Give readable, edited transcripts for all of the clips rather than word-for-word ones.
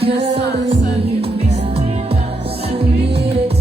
Vanessa, salut Christine, salut.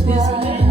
Désolée,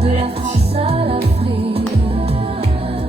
de la France à l'Afrique,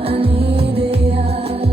un idéal,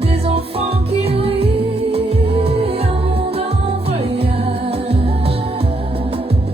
des enfants qui rient, un monde en voyage,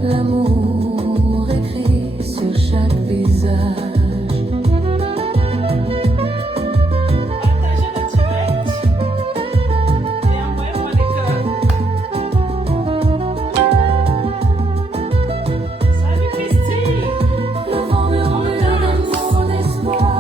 l'amour écrit sur chaque visage. Partagez le direct et envoyez-moi des cœurs. Salut Christine. Le vent murmure d'amour, d'espoir,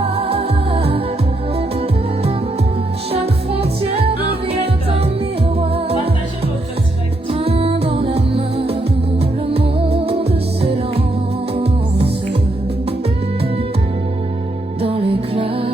chaque frontière devient un miroir. Partagez votre direct. Main dans la main, le monde s'élance dans l'éclat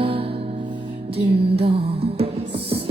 d'une danse.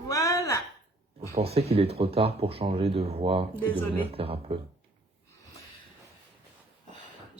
Voilà. Je pensais qu'il est trop tard pour changer de voix et Désolée. devenir thérapeute.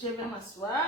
Je vais m'asseoir.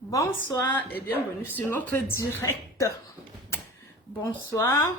Bonsoir et bienvenue sur notre direct. Bonsoir.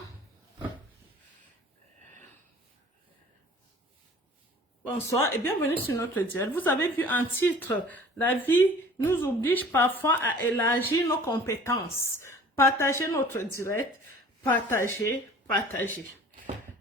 Bonsoir et bienvenue sur notre direct. Vous avez vu un titre, la vie nous oblige parfois à élargir nos compétences. Partagez notre direct, partagez, partagez.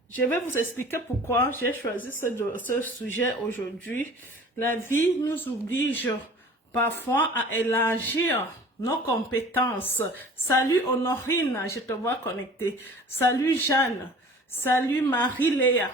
Je vais vous expliquer pourquoi j'ai choisi ce sujet aujourd'hui. La vie nous oblige parfois à élargir nos compétences. Salut Honorine, je te vois connectée. Salut Jeanne. Salut Marie-Léa.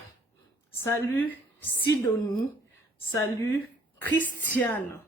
Salut Sidonie. Salut Christiane.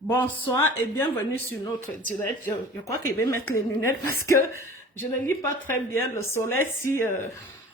Bonsoir et bienvenue sur notre direct. Je crois que je vais mettre les lunettes parce que je ne lis pas très bien le soleil si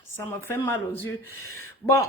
ça me fait mal aux yeux. Bon,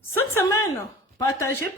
cette semaine, partagez,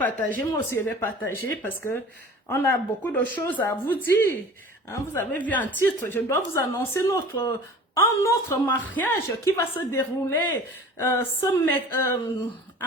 moi aussi je vais partager parce que on a beaucoup de choses à vous dire. Hein, vous avez vu un titre, je dois vous annoncer un autre mariage qui va se dérouler en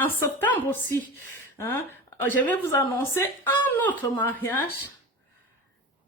septembre aussi. Hein. Je vais vous annoncer un autre mariage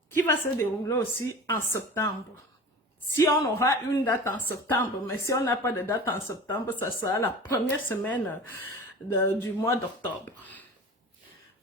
qui va se dérouler aussi en septembre. Si on aura une date en septembre, mais si on n'a pas de date en septembre, ça sera la première semaine du mois d'octobre.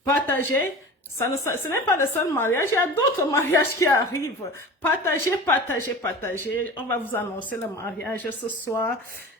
Partagez, ce n'est pas le seul mariage, il y a d'autres mariages qui arrivent. Partagez, partagez, partagez. On va vous annoncer le mariage ce soir.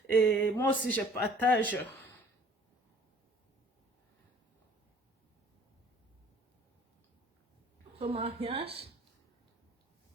Et moi aussi, je partage. Ce mariage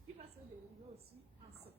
qui va se dérouler aussi en septembre.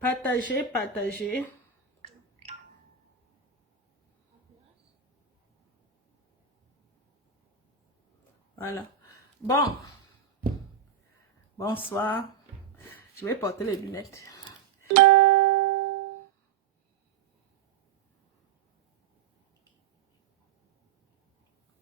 Partagez, partagez. Voilà. Bon. Bonsoir. Je vais porter les lunettes.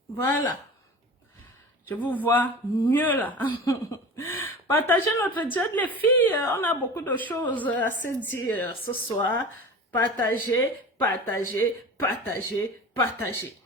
Voilà. Je vous vois mieux là. Partagez notre direct, les filles. On a beaucoup de choses à se dire ce soir. Partagez, partagez, partagez, partagez.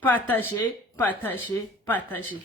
Partagez, partagez, partagez.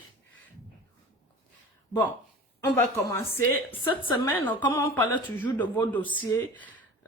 Bon, on va commencer. Cette semaine, comme on parlait toujours de vos dossiers,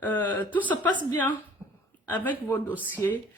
tout se passe bien avec vos dossiers.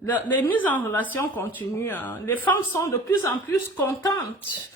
Les mises en relation continuent. Hein. Les femmes sont de plus en plus contentes.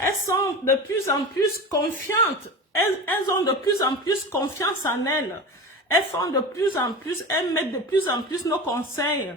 Elles sont de plus en plus confiantes. Elles ont de plus en plus confiance en elles. Elles font de plus en plus, elles mettent de plus en plus nos conseils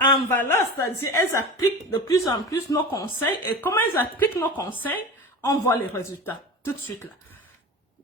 en valeur, c'est-à-dire elles appliquent de plus en plus nos conseils. Et comme elles appliquent nos conseils, on voit les résultats tout de suite là.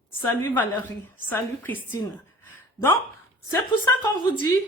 Salut Valérie, salut Christine. Donc, c'est pour ça qu'on vous dit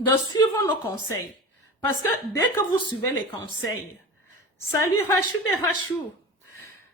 de suivre nos conseils. Parce que dès que vous suivez les conseils, salut Rachou et Rachou,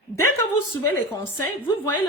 dès que vous suivez les conseils, vous voyez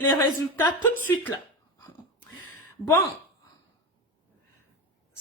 les résultats tout de suite là. Bon,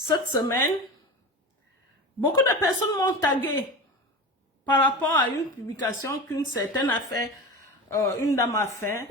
cette semaine, beaucoup de personnes m'ont tagué par rapport à une publication qu'une certaine affaire, une dame a fait.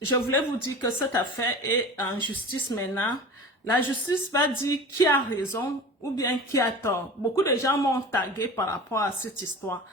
Je voulais vous dire que cette affaire est en justice maintenant. La justice va dire qui a raison ou bien qui a tort. Beaucoup de gens m'ont tagué par rapport à cette histoire.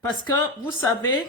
Parce que, vous savez,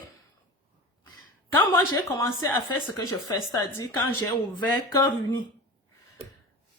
quand moi j'ai commencé à faire ce que je fais, c'est-à-dire quand j'ai ouvert Cœur Uni,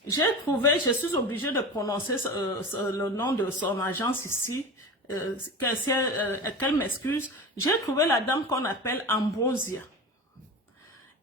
j'ai trouvé, je suis obligée de prononcer le nom de son agence ici, qu'elle m'excuse. J'ai trouvé la dame qu'on appelle Ambrosia.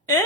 Et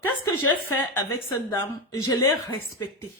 qu'est-ce que j'ai fait avec cette dame? Je l'ai respectée.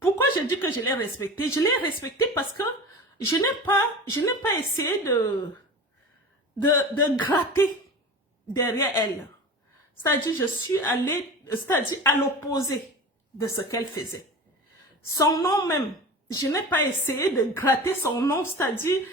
Pourquoi je dis que je l'ai respectée? Je l'ai respectée parce que je n'ai pas essayé de gratter derrière elle. C'est-à-dire, je suis allée, c'est-à-dire à l'opposé de ce qu'elle faisait. Son nom même, je n'ai pas essayé de gratter son nom, c'est-à-dire,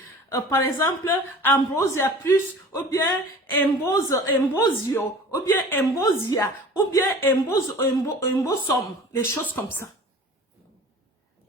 par exemple, Ambrosia Plus, ou bien Embosio, ou bien Embosia, ou bien Embosom, les choses comme ça.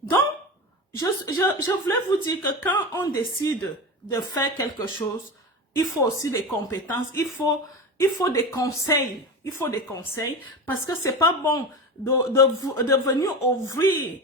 Donc, je voulais vous dire que quand on décide de faire quelque chose, il faut aussi des compétences, il faut des conseils. Il faut des conseils parce que c'est pas bon de venir ouvrir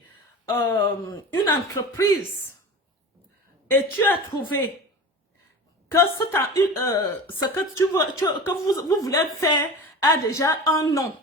une entreprise et tu as trouvé que ce que vous voulez faire a déjà un nom.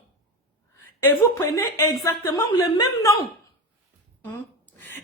Et vous prenez exactement le même nom.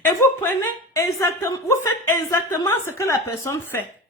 Et vous prenez exactement, vous faites exactement ce que la personne fait.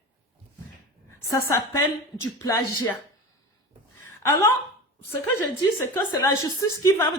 Ça s'appelle du plagiat. Alors, ce que je dis, c'est que c'est la justice qui va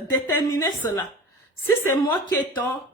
déterminer cela. Si c'est moi qui ai tort,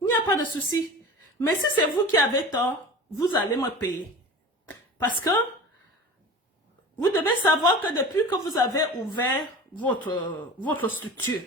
il n'y a pas de souci. Mais si c'est vous qui avez tort, vous allez me payer. Parce que vous devez savoir que depuis que vous avez ouvert votre structure,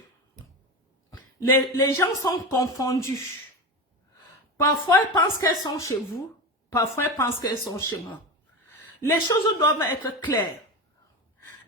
les gens sont confondus. Parfois, ils pensent qu'elles sont chez vous. Parfois, ils pensent qu'elles sont chez moi. Les choses doivent être claires.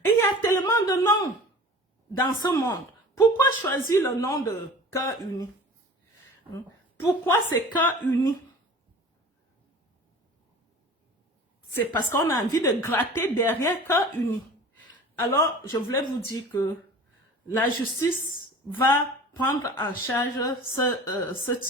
Il y a tellement de noms dans ce monde. Pourquoi choisir le nom de Cœur Uni? Pourquoi c'est Cœur Uni? C'est parce qu'on a envie de gratter derrière Cœur Uni. Alors, je voulais vous dire que la justice va prendre en charge cette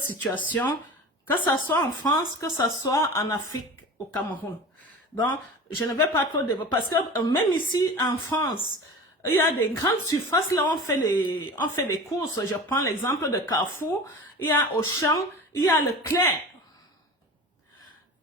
situation, que ce soit en France, que ce soit en Afrique, au Cameroun. Donc, je ne vais pas trop développer, parce que même ici en France, il y a des grandes surfaces, là on fait les courses. Je prends l'exemple de Carrefour, il y a Auchan, il y a Leclerc.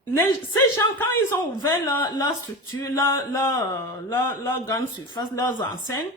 Ces gens, quand ils ont ouvert leur structure, leur grande surface, leurs enseignes,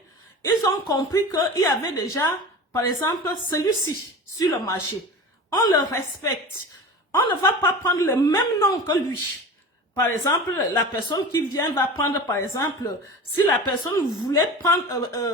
ils ont compris qu'il y avait déjà, par exemple, celui-ci sur le marché. On le respecte. On ne va pas prendre le même nom que lui. Par exemple, la personne qui vient va prendre, par exemple, si la personne voulait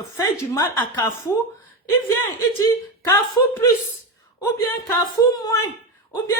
faire du mal à Carrefour, il vient, il dit Carrefour plus, ou bien Carrefour moins, ou bien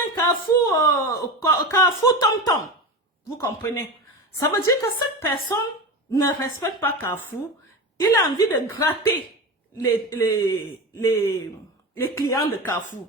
Carrefour Tom-Tom. Vous comprenez? Ça veut dire que cette personne ne respecte pas Carrefour. Il a envie de gratter les clients de Carrefour.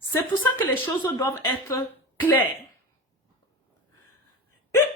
C'est pour ça que les choses doivent être claires.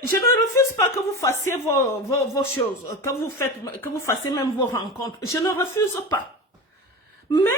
Je ne refuse pas que vous fassiez vos choses, que vous fassiez même vos rencontres. Je ne refuse pas. Mais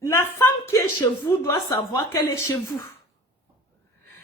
la femme qui est chez vous doit savoir qu'elle est chez vous.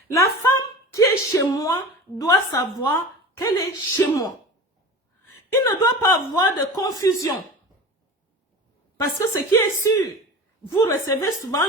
La femme qui est chez moi doit savoir qu'elle est chez moi. Il ne doit pas avoir de confusion. Parce que ce qui est sûr, vous recevez souvent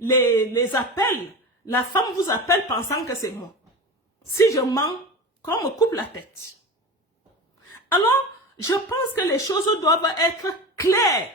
les appels. La femme vous appelle pensant que c'est moi. Si je mens, qu'on me coupe la tête. Alors, je pense que les choses doivent être claires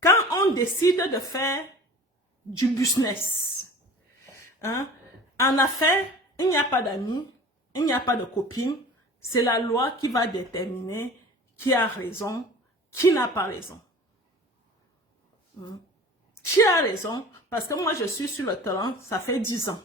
quand on décide de faire du business. Hein? En affaires, il n'y a pas d'amis, il n'y a pas de copines. C'est la loi qui va déterminer qui a raison, qui n'a pas raison. Qui a raison? Parce que moi, je suis sur le terrain, ça fait 10 ans.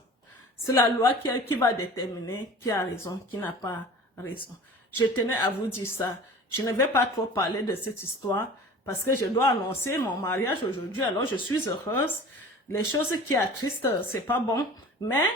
C'est la loi qui va déterminer qui a raison, qui n'a pas raison. Je tenais à vous dire ça. Je ne vais pas trop parler de cette histoire parce que je dois annoncer mon mariage aujourd'hui, alors je suis heureuse. Les choses qui attristent, c'est pas bon. Mais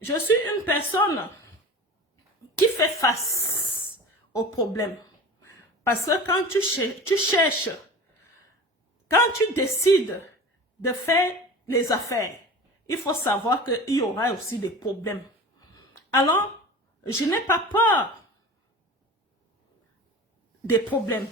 je suis une personne qui fait face aux problèmes. Parce que quand tu cherches, quand tu décides de faire les affaires, il faut savoir qu'il y aura aussi des problèmes. Alors, je n'ai pas peur des problèmes.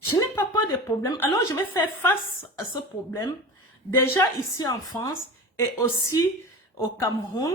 Je n'ai pas peur des problèmes. Alors, je vais faire face à ce problème, déjà ici en France et aussi au Cameroun,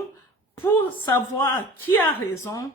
pour savoir qui a raison,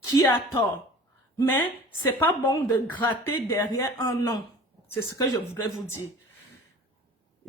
qui a tort. Mais c'est pas bon de gratter derrière un nom. C'est ce que je voudrais vous dire.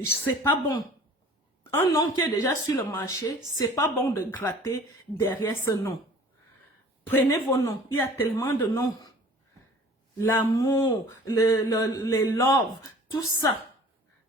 C'est pas bon. Un nom qui est déjà sur le marché, c'est pas bon de gratter derrière ce nom. Prenez vos noms. Il y a tellement de noms. L'amour, les love, tout ça.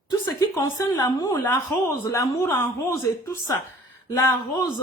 Tout ce qui concerne l'amour, l'amour en rose et tout ça. La rose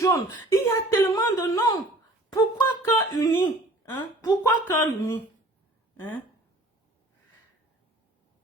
jaune. Il y a tellement de noms. Pourquoi cœur uni? Hein? Pourquoi cœur uni? Hein?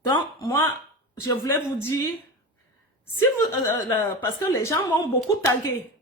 Donc, moi, je voulais vous dire, si vous, parce que les gens m'ont beaucoup tagué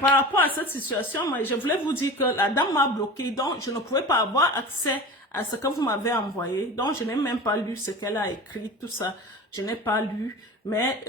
par rapport à cette situation, mais je voulais vous dire que la dame m'a bloqué, donc je ne pouvais pas avoir accès à ce que vous m'avez envoyé. Donc, je n'ai même pas lu ce qu'elle a écrit, tout ça. Je n'ai pas lu, mais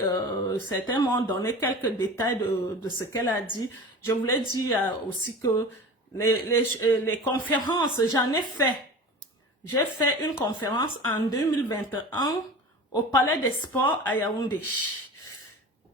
certains m'ont donné quelques détails de ce qu'elle a dit. Je voulais dire aussi que les conférences, j'en ai fait. J'ai fait une conférence en 2021 au Palais des Sports à Yaoundé.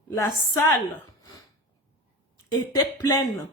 La salle était pleine.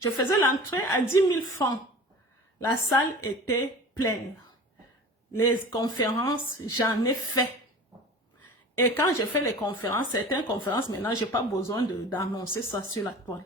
Je faisais l'entrée à 10 000 francs. La salle était pleine. Les conférences, j'en ai fait. Et quand je fais les conférences, certaines conférences, maintenant, je n'ai pas besoin d'annoncer ça sur la toile.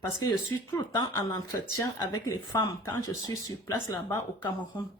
Parce que je suis tout le temps en entretien avec les femmes quand je suis sur place là-bas au Cameroun.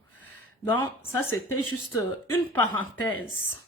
Donc, ça, c'était juste une parenthèse.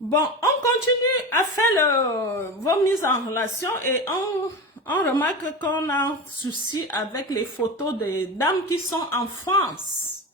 Bon, on continue à faire vos mises en relation et on remarque qu'on a un souci avec les photos des dames qui sont en France.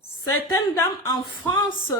Certaines dames en France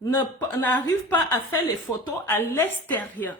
n'arrivent pas à faire les photos à l'extérieur.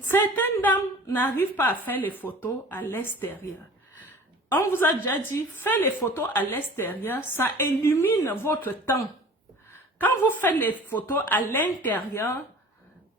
Certaines dames n'arrivent pas à faire les photos à l'extérieur. On vous a déjà dit, faire les photos à l'extérieur, ça illumine votre temps. Quand vous faites les photos à l'intérieur,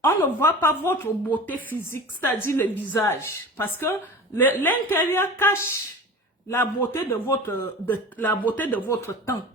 on ne voit pas votre beauté physique, c'est-à-dire le visage. Parce que l'intérieur cache la beauté de votre temps.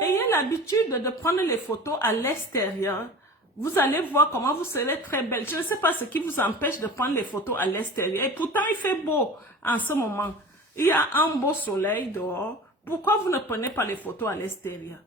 Ayez l'habitude de prendre les photos à l'extérieur. Vous allez voir comment vous serez très belle. Je ne sais pas ce qui vous empêche de prendre les photos à l'extérieur. Et pourtant, il fait beau en ce moment. Il y a un beau soleil dehors. Pourquoi vous ne prenez pas les photos à l'extérieur?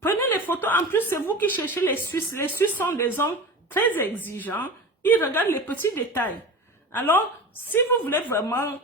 Prenez les photos. En plus, c'est vous qui cherchez les Suisses. Les Suisses sont des hommes très exigeants. Ils regardent les petits détails. Alors, si vous voulez vraiment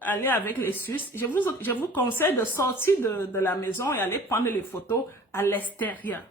aller avec les Suisses, je vous conseille de sortir de la maison et aller prendre les photos à l'extérieur.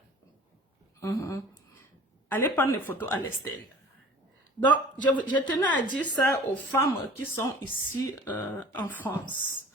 Allez prendre les photos à l'extérieur. Donc, je tenais à dire ça aux femmes qui sont ici en France.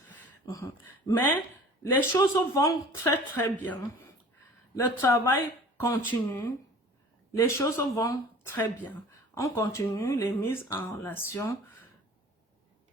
Mais les choses vont très très bien. Le travail continue. Les choses vont très bien. On continue les mises en relation.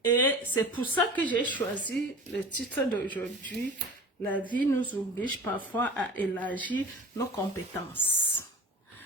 Et c'est pour ça que j'ai choisi le titre d'aujourd'hui. La vie nous oblige parfois à élargir nos compétences.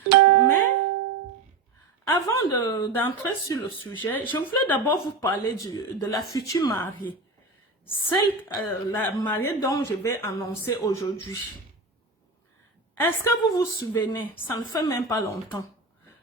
Mais avant d'entrer sur le sujet, je voulais d'abord vous parler de la future mariée. La mariée dont je vais annoncer aujourd'hui. Est-ce que vous vous souvenez, ça ne fait même pas longtemps,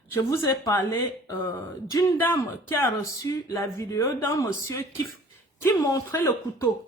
je vous ai parlé d'une dame qui a reçu la vidéo d'un monsieur qui montrait le couteau.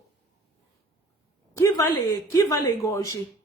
Qui va l'égorger?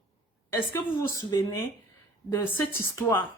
Est-ce que vous vous souvenez de cette histoire?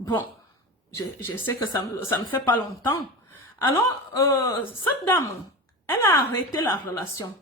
Bon, je sais que ça ne fait pas longtemps. Alors, cette dame, elle a arrêté la relation.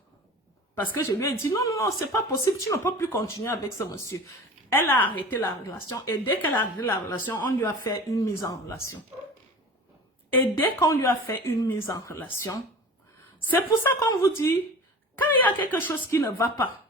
Parce que je lui ai dit, non, c'est pas possible, tu ne peux plus continuer avec ce monsieur. Elle a arrêté la relation et dès qu'elle a arrêté la relation, on lui a fait une mise en relation. Et dès qu'on lui a fait une mise en relation, c'est pour ça qu'on vous dit, quand il y a quelque chose qui ne va pas,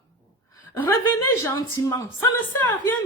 revenez gentiment. Ça ne sert à rien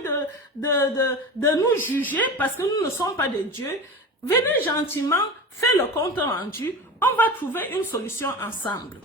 de nous juger parce que nous ne sommes pas des dieux. Venez gentiment, faites le compte rendu, on va trouver une solution ensemble.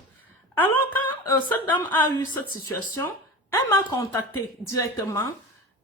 Alors quand cette dame a eu cette situation, elle m'a contacté directement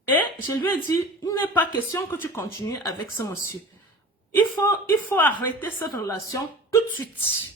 et je lui ai dit, il n'est pas question que tu continues avec ce monsieur. Il faut arrêter cette relation tout de suite.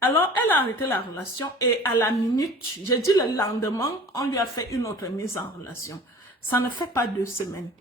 Alors, elle a arrêté la relation et à la minute, j'ai dit le lendemain, on lui a fait une autre mise en relation. Ça ne fait pas 2 semaines.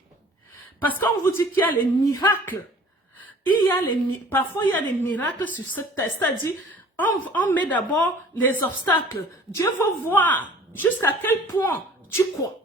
Parce qu'on vous dit qu'il y a les miracles. Parfois, il y a des miracles sur cette terre. C'est-à-dire, on met d'abord les obstacles. Dieu veut voir jusqu'à quel point tu crois.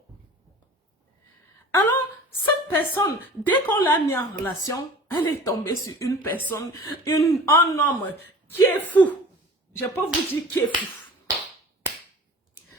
Alors, cette personne, dès qu'on l'a mis en relation, elle est tombée sur une personne, un homme qui est fou. Je peux vous dire qui est fou.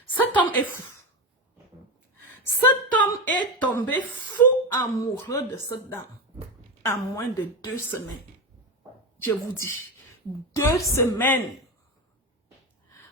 Cet homme est fou. Cet homme est tombé fou amoureux de cette dame. À moins de 2 semaines. Je vous dis, 2 semaines.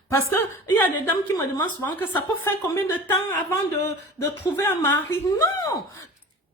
Parce qu'il y a des dames qui me demandent souvent que ça peut faire combien de temps avant de trouver un mari. Non!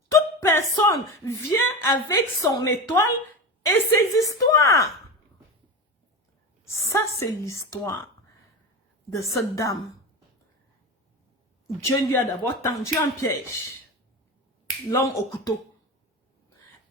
Toute personne vient avec son étoile et ses histoires. Ça, c'est l'histoire de cette dame. Dieu lui a d'abord tendu un piège. L'homme au couteau.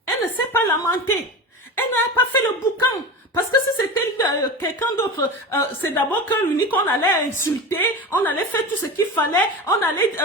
Elle ne s'est pas lamentée. Elle n'a pas fait le boucan. Parce que si c'était quelqu'un d'autre, c'est d'abord que l'unique qu'on allait insulter, on allait faire tout ce qu'il fallait, on allait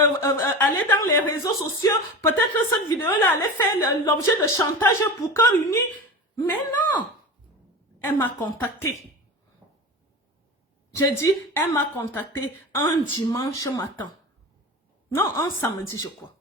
aller dans les réseaux sociaux. Peut-être que cette vidéo-là allait faire l'objet de chantage pour que l'unique. Mais non. Elle m'a contacté. J'ai dit, elle m'a contacté un dimanche matin. Non, un samedi, je crois.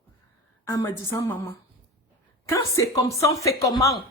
En me disant, maman, quand c'est comme ça, on fait comment?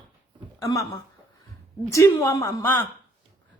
Maman, dis-moi, maman,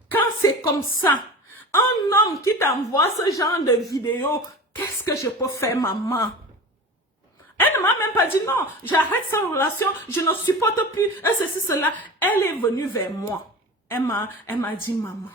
quand c'est comme ça, un homme qui t'envoie ce genre de vidéo, qu'est-ce que je peux faire, maman? Elle ne m'a même pas dit, non, j'arrête cette relation, je ne supporte plus, et ceci, cela. Elle est venue vers moi. Elle m'a dit, maman,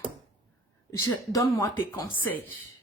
donne-moi tes conseils.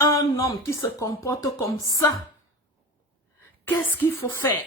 Un homme qui se comporte comme ça, qu'est-ce qu'il faut faire?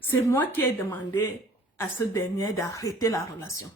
C'est moi qui ai demandé à ce dernier d'arrêter la relation.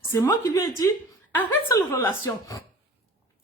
C'est moi qui lui ai dit, arrête cette relation.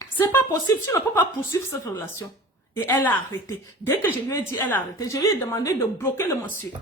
C'est pas possible, tu ne peux pas poursuivre cette relation. Et elle a arrêté. Dès que je lui ai dit, elle a arrêté, je lui ai demandé de bloquer le monsieur.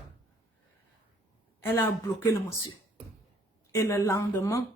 Elle a bloqué le monsieur. Et le lendemain,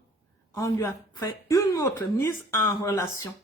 on lui a fait une autre mise en relation.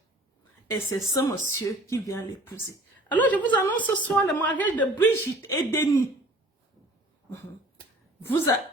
Et c'est ce monsieur qui vient l'épouser. Alors, je vous annonce ce soir le mariage de Brigitte et Denis.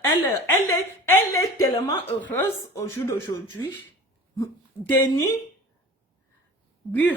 Elle est tellement heureuse au jour d'aujourd'hui. Denis lui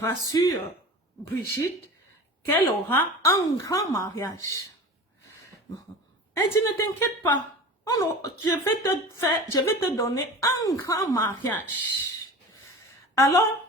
rassure Brigitte qu'elle aura un grand mariage. Elle dit, ne t'inquiète pas. Je vais te donner un grand mariage. Alors,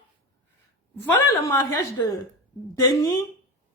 voilà le mariage de Denis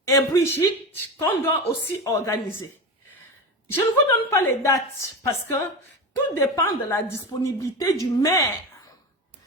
et Brigitte qu'on doit aussi organiser. Je ne vous donne pas les dates parce que tout dépend de la disponibilité du maire.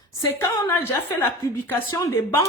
C'est quand on a déjà fait la publication des bancs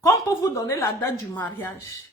qu'on peut vous donner la date du mariage.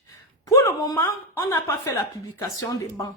Pour le moment, on n'a pas fait la publication des bancs.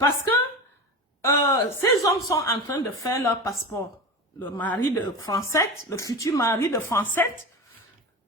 Parce que ces hommes sont en train de faire leur passeport. Le mari de Francette, le futur mari de Francette,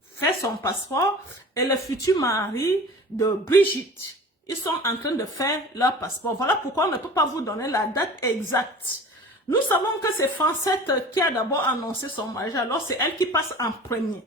fait son passeport et le futur mari de Brigitte, ils sont en train de faire leur passeport. Voilà pourquoi on ne peut pas vous donner la date exacte. Nous savons que c'est Francette qui a d'abord annoncé son mariage, alors c'est elle qui passe en premier.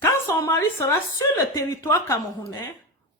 Quand son mari sera sur le territoire camerounais,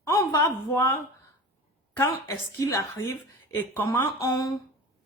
on va voir quand est-ce qu'il arrive et comment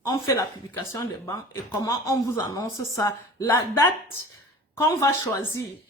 on fait la publication des bancs et comment on vous annonce ça. La date qu'on va choisir.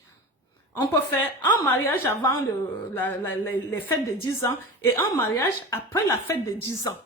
On peut faire un mariage avant les fêtes de 10 ans et un mariage après la fête de 10 ans.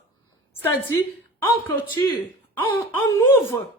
C'est-à-dire, on clôture, on ouvre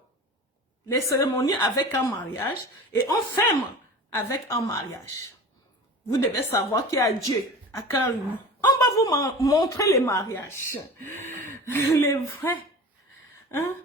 les cérémonies avec un mariage et on ferme avec un mariage. Vous devez savoir qu'il y a Dieu à cœur humain. On va vous montrer les mariages. Les vrais. Hein?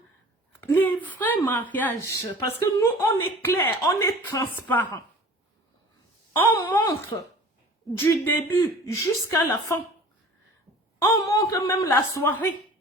Les vrais mariages. Parce que nous, on est clair, on est transparent. On montre du début jusqu'à la fin. On montre même la soirée.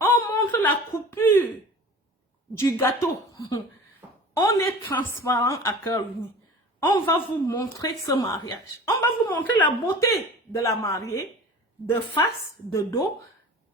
On montre la coupure du gâteau. On est transparent à cœur uni. On va vous montrer ce mariage. On va vous montrer la beauté de la mariée, de face, de dos.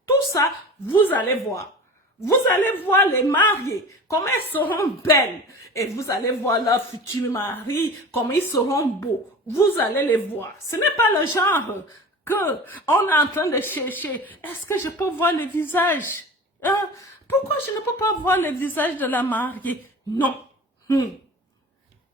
Tout ça, vous allez voir. Vous allez voir les mariés, comment elles seront belles. Et vous allez voir leur futur mari, comment ils seront beaux. Vous allez les voir. Ce n'est pas le genre qu'on est en train de chercher. Est-ce que je peux voir le visage? Hein? Pourquoi je ne peux pas voir le visage de la mariée? Non.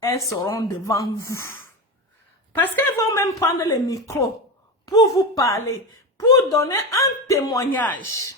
Elles seront devant vous. Parce qu'elles vont même prendre le micro pour vous parler, pour donner un témoignage.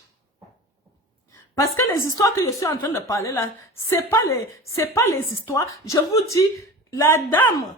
Parce que les histoires que je suis en train de parler là, c'est pas les histoires. Je vous dis, la dame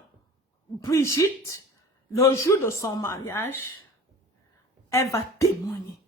Brigitte, le jour de son mariage, elle va témoigner.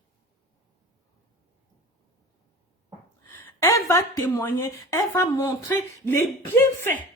Elle va témoigner, elle va montrer les bienfaits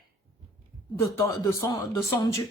de son Dieu.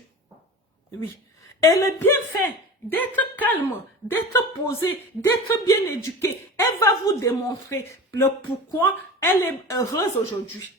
Oui. Et le bienfait d'être calme, d'être posée, d'être bien éduquée, elle va vous démontrer le pourquoi elle est heureuse aujourd'hui.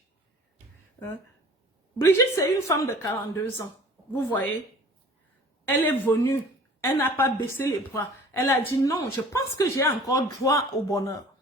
Brigitte, c'est une femme de 42 ans. Vous voyez, elle est venue, elle n'a pas baissé les bras. Elle a dit non, je pense que j'ai encore droit au bonheur.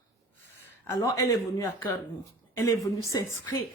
Alors, elle est venue à cœur uni. Elle est venue s'inscrire.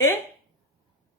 Et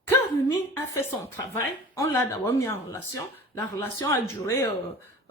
Cœur Uni a fait son travail. On l'a d'abord mis en relation. La relation a duré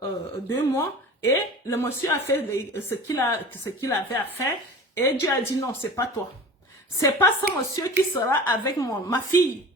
2 mois. Et le monsieur a fait ce qu'il avait à faire. Et Dieu a dit non, c'est pas toi. C'est pas ce monsieur qui sera avec ma fille.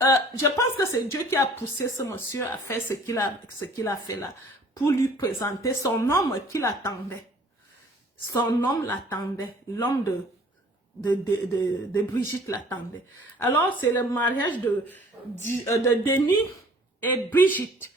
Je pense que c'est Dieu qui a poussé ce monsieur à faire ce qu'il a fait là. Pour lui présenter son homme qui l'attendait. Son homme l'attendait. L'homme de Brigitte l'attendait. Alors, c'est le mariage de Denis et Brigitte.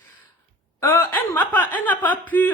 Elle n'a pas pu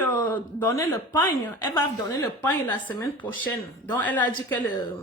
donner le pain. Elle va donner le pain la semaine prochaine. Donc, elle a dit qu'elle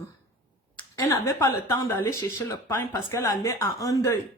n'avait pas le temps d'aller chercher le pain parce qu'elle allait à un deuil.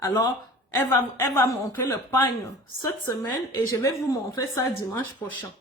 Alors, elle va montrer le pain cette semaine et je vais vous montrer ça dimanche prochain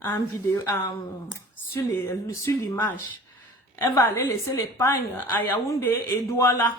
en vidéo, sur l'image. Elle va aller laisser les pagnes à Yaoundé et Douala.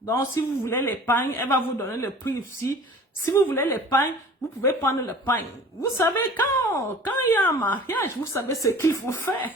Donc, si vous voulez les pagnes, elle va vous donner le prix aussi. Si vous voulez les pagnes, vous pouvez prendre le pagne. Vous savez, quand il y a un mariage, vous savez ce qu'il faut faire.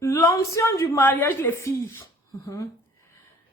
L'onction du mariage, les filles.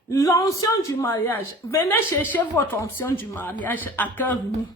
L'onction du mariage. Venez chercher votre onction du mariage à cœur uni.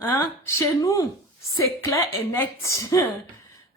Hein? Chez nous, c'est clair et net.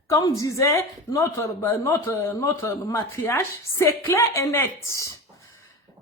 Comme disait notre matriarche, c'est clair et net.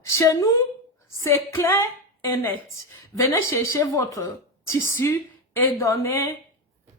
Chez nous, c'est clair et net. Venez chercher votre tissu et donnez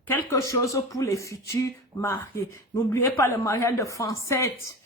quelque chose pour les futurs mariés. N'oubliez pas le mariage de Francette.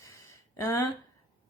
Hein?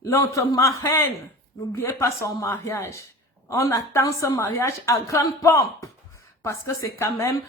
Notre marraine, n'oubliez pas son mariage. On attend ce mariage à grande pompe. Parce que c'est quand même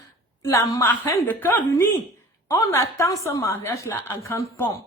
la marraine de Cœur Uni. On attend ce mariage-là à grande pompe.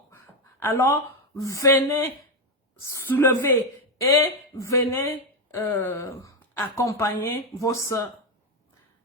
Alors, venez soulever et venez accompagner vos soeurs.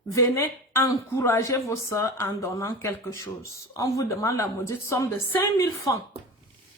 Venez encourager vos soeurs en donnant quelque chose. On vous demande la maudite somme de 5000 francs.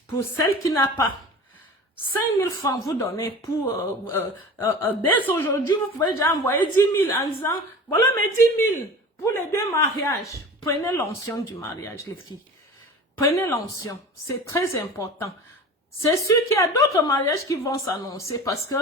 Pour celle qui n'a pas, 5000 francs vous donnez pour... dès aujourd'hui, vous pouvez déjà envoyer 10 000 en disant, voilà mes 10 000 pour les 2 mariages. Prenez l'onction du mariage, les filles. Prenez l'onction. C'est très important. C'est sûr qu'il y a d'autres mariages qui vont s'annoncer parce que,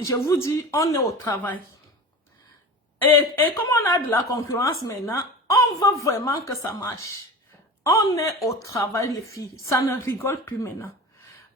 je vous dis, on est au travail. Et comme on a de la concurrence maintenant, on veut vraiment que ça marche. On est au travail, les filles. Ça ne rigole plus maintenant.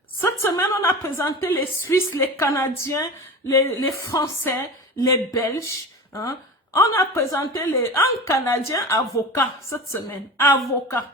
Cette semaine, on a présenté les Suisses, les Canadiens, les Français, les Belges. Hein. On a présenté un Canadien avocat cette semaine. Avocat.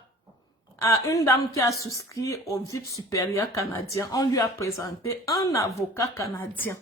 À une dame qui a souscrit au VIP supérieur canadien. On lui a présenté un avocat canadien.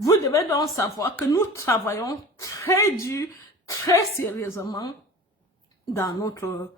Vous devez donc savoir que nous travaillons très dur, très sérieusement dans notre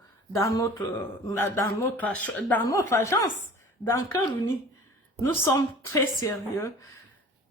agence, dans Cœur Uni. Nous sommes très sérieux.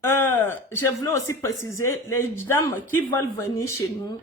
Je voulais aussi préciser, les dames qui veulent venir chez nous,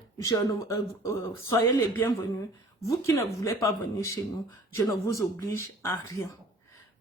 soyez les bienvenus. Vous qui ne voulez pas venir chez nous, je ne vous oblige à rien.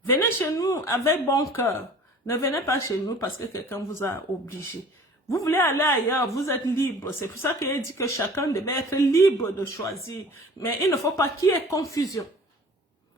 Venez chez nous avec bon cœur. Ne venez pas chez nous parce que quelqu'un vous a obligé. Vous voulez aller ailleurs, vous êtes libre. C'est pour ça qu'il a dit que chacun devait être libre de choisir. Mais il ne faut pas qu'il y ait confusion.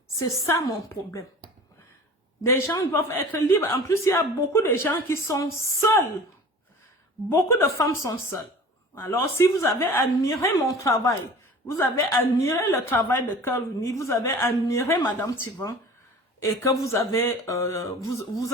C'est ça mon problème. Les gens doivent être libres. En plus, il y a beaucoup de gens qui sont seuls. Beaucoup de femmes sont seules. Alors, si vous avez admiré mon travail, vous avez admiré le travail de Cœur Uni, vous avez admiré Madame Thivan, et que vous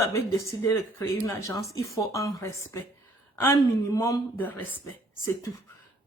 avez décidé de créer une agence, il faut un respect. Un minimum de respect, c'est tout.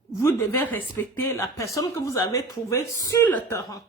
Vous devez respecter la personne que vous avez trouvée sur le terrain.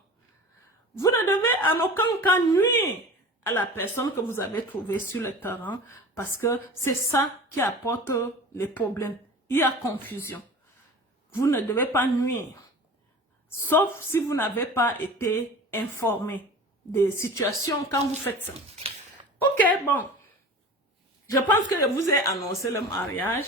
Vous ne devez en aucun cas nuire à la personne que vous avez trouvée sur le terrain parce que c'est ça qui apporte les problèmes. Il y a confusion. Vous ne devez pas nuire, sauf si vous n'avez pas été informé des situations quand vous faites ça. Ok, bon. Je pense que je vous ai annoncé le mariage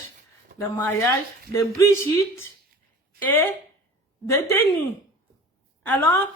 de Brigitte et de Denis. Alors,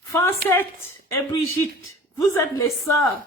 Francette et Brigitte, vous êtes les sœurs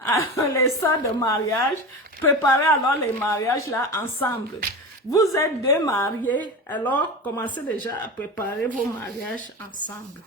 de mariage. Préparez alors les mariages là ensemble. Vous êtes deux mariés, alors commencez déjà à préparer vos mariages ensemble.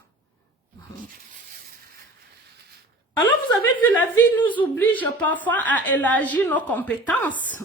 Alors, vous avez vu, la vie nous oblige parfois à élargir nos compétences.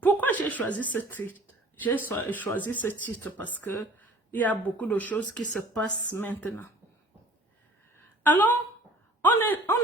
Pourquoi j'ai choisi ce titre? J'ai choisi ce titre parce que il y a beaucoup de choses qui se passent maintenant. Alors, on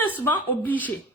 est souvent obligé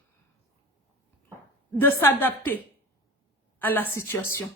de s'adapter à la situation.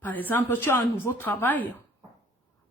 Par exemple, tu as un nouveau travail.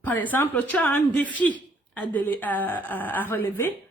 Par exemple, tu as un défi à relever.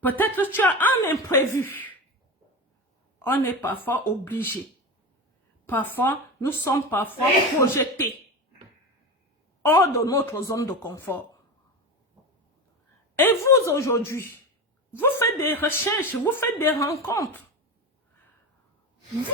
Peut-être tu as un imprévu. On est parfois obligé. Parfois, nous sommes parfois projetés hors de notre zone de confort. Et vous, aujourd'hui, vous faites des recherches, vous faites des rencontres. Vous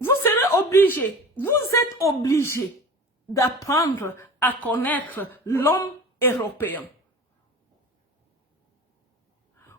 serez obligé, vous êtes obligé d'apprendre à connaître l'homme européen.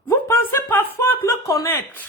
Vous pensez parfois le connaître,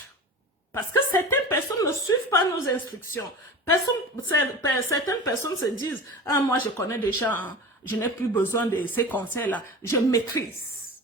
parce que certaines personnes ne suivent pas nos instructions. Certaines personnes se disent, ah, moi je connais déjà, hein, je n'ai plus besoin de ces conseils-là, je maîtrise.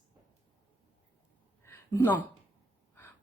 Non,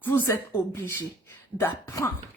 vous êtes obligé d'apprendre.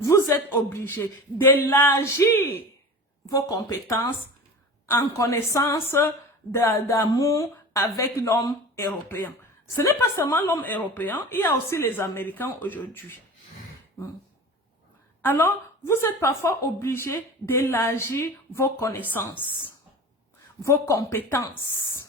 Vous êtes obligé d'élargir vos compétences en connaissance d'amour avec l'homme européen. Ce n'est pas seulement l'homme européen, il y a aussi les Américains aujourd'hui. Alors, vous êtes parfois obligé d'élargir vos connaissances, vos compétences.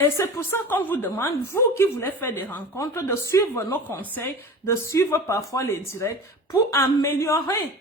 Et c'est pour ça qu'on vous demande, vous qui voulez faire des rencontres, de suivre nos conseils, de suivre parfois les directs pour améliorer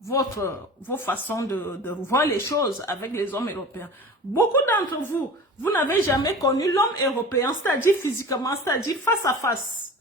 vos façons de voir les choses avec les hommes européens. Beaucoup d'entre vous, vous n'avez jamais connu l'homme européen, c'est-à-dire physiquement, c'est-à-dire face à face.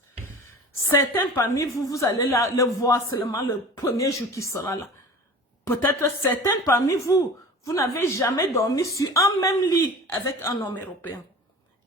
Certains parmi vous, vous allez le voir seulement le premier jour qui sera là. Peut-être certains parmi vous, vous n'avez jamais dormi sur un même lit avec un homme européen.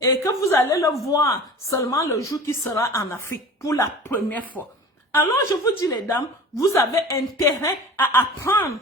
Et que vous allez le voir seulement le jour qui sera en Afrique pour la première fois. Alors je vous dis les dames, vous avez intérêt à apprendre.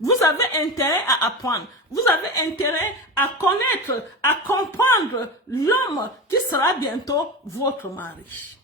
Vous avez intérêt à apprendre. Vous avez intérêt à connaître, à comprendre l'homme qui sera bientôt votre mari.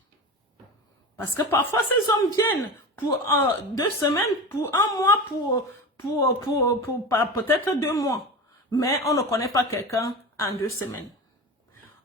Parce que parfois ces hommes viennent pour 2 semaines, pour 1 mois, pour peut-être 2 mois. Mais on ne connaît pas quelqu'un en 2 semaines.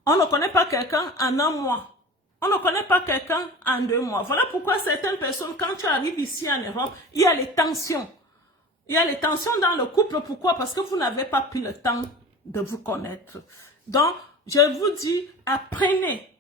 On ne connaît pas quelqu'un en 1 mois. On ne connaît pas quelqu'un en 2 mois. Voilà pourquoi certaines personnes, quand tu arrives ici en Europe, il y a les tensions. Il y a les tensions dans le couple. Pourquoi? Parce que vous n'avez pas pris le temps de vous connaître. Donc, je vous dis, apprenez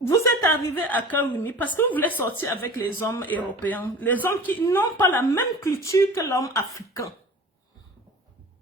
Vous êtes arrivé à cœur uni parce que vous voulez sortir avec les hommes européens, les hommes qui n'ont pas la même culture que l'homme africain.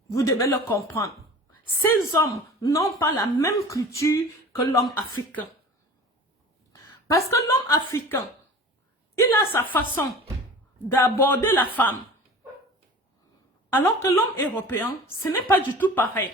Vous devez le comprendre. Ces hommes n'ont pas la même culture que l'homme africain. Parce que l'homme africain, il a sa façon d'aborder la femme. Alors que l'homme européen, ce n'est pas du tout pareil.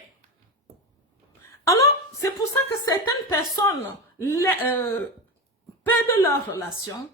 Alors, c'est pour ça que certaines personnes perdent leur relation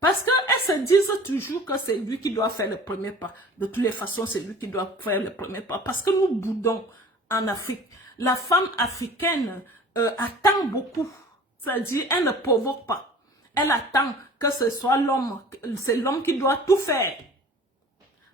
parce qu'elles se disent toujours que c'est lui qui doit faire le premier pas. De toutes les façons, c'est lui qui doit faire le premier pas. Parce que nous boudons en Afrique. La femme africaine attend beaucoup. C'est-à-dire, elle ne provoque pas. Elle attend que ce soit l'homme. C'est l'homme qui doit tout faire.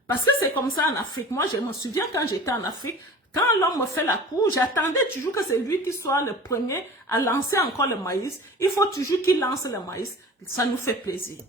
Parce que c'est comme ça en Afrique. Moi, je me souviens quand j'étais en Afrique, quand l'homme me fait la cour, j'attendais toujours que c'est lui qui soit le premier à lancer encore le maïs. Il faut toujours qu'il lance le maïs. Ça nous fait plaisir.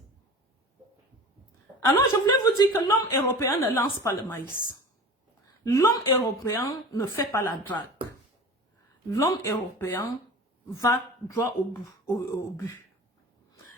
Alors, je voulais vous dire que l'homme européen ne lance pas le maïs. L'homme européen ne fait pas la drague. L'homme européen va droit au but.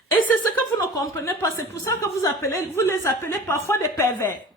Et c'est ce que vous ne comprenez pas. C'est pour ça que vous les appelez parfois des pervers.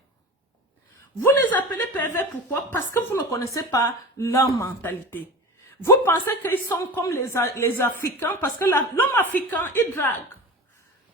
Vous les appelez pervers, pourquoi? Parce que vous ne connaissez pas leur mentalité. Vous pensez qu'ils sont comme les Africains, parce que l'homme africain, il drague.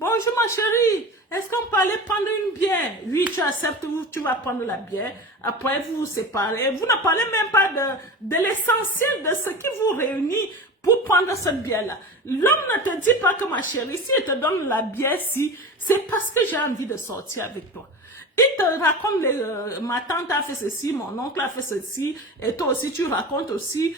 Bonjour ma chérie, est-ce qu'on peut aller prendre une bière? Oui, tu acceptes, tu vas prendre la bière. Après, vous vous séparez. Vous ne parlez même pas de l'essentiel de ce qui vous réunit pour prendre cette bière-là. L'homme ne te dit pas que ma chérie, si elle te donne la bière, c'est parce que j'ai envie de sortir avec toi. Il te raconte, ma tante a fait ceci, mon oncle a fait ceci, et toi aussi tu racontes aussi,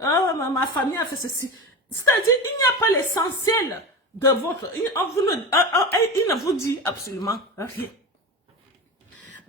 ma famille a fait ceci. C'est-à-dire, il n'y a pas l'essentiel de votre... Il ne vous dit absolument rien.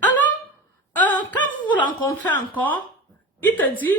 Alors, quand vous vous rencontrez encore, il te dit,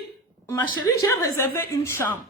ma chérie, j'ai réservé une chambre.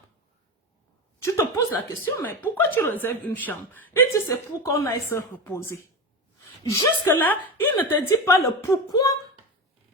Tu te poses la question, mais pourquoi tu réserves une chambre? Il dit, c'est pour qu'on aille se reposer. Jusque-là, il ne te dit pas le pourquoi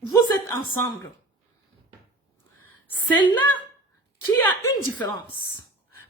vous êtes ensemble. C'est là qu'il y a une différence.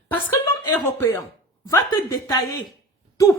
Parce que l'homme européen va te détailler tout.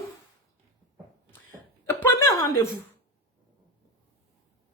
Le premier rendez-vous,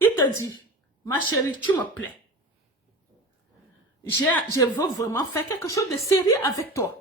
il te dit, ma chérie, tu me plais. Je veux vraiment faire quelque chose de sérieux avec toi.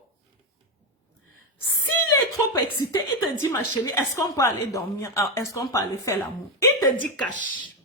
S'il est trop excité, il te dit, ma chérie, est-ce qu'on peut aller dormir? Est-ce qu'on peut aller faire l'amour? Il te dit cache.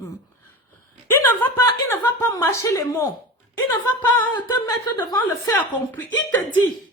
Il ne va pas mâcher les mots. Il ne va pas te mettre devant le fait accompli. Il te dit,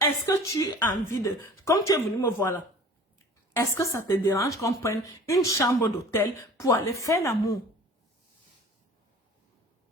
est-ce que tu as envie de... Comme tu es venu me voir là, est-ce que ça te dérange qu'on prenne une chambre d'hôtel pour aller faire l'amour?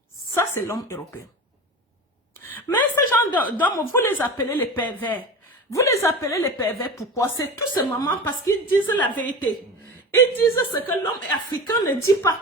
Ça, c'est l'homme européen. Mais ce genre d'hommes, vous les appelez les pervers. Vous les appelez les pervers, pourquoi? C'est tout simplement parce qu'ils disent la vérité. Ils disent ce que l'homme africain ne dit pas.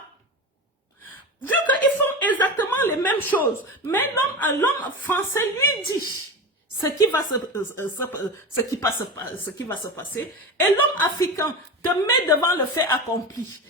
Vu qu'ils font exactement les mêmes choses, mais l'homme français lui dit ce qui va se passer, et l'homme africain te met devant le fait accompli.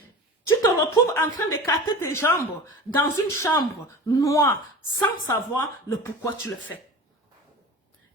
Tu te retrouves en train d'écarter tes jambes dans une chambre noire sans savoir le pourquoi tu le fais.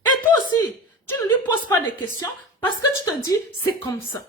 Et toi aussi, tu ne lui poses pas de questions parce que tu te dis c'est comme ça.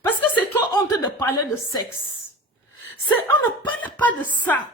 Parce que c'est trop honte de parler de sexe. On ne parle pas de ça.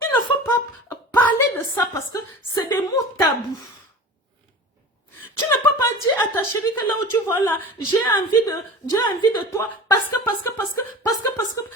Il ne faut pas parler de ça parce que c'est des mots tabous. Tu ne peux pas dire à ta chérie que là où tu vois là, j'ai envie de toi parce que,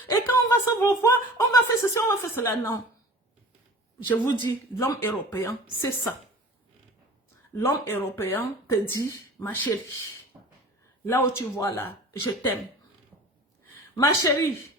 et quand on va se revoir, on va faire ceci, on va faire cela. Non. Je vous dis, l'homme européen, c'est ça. L'homme européen te dit, ma chérie, là où tu vois là, je t'aime. Ma chérie,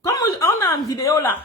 comme on a en vidéo là,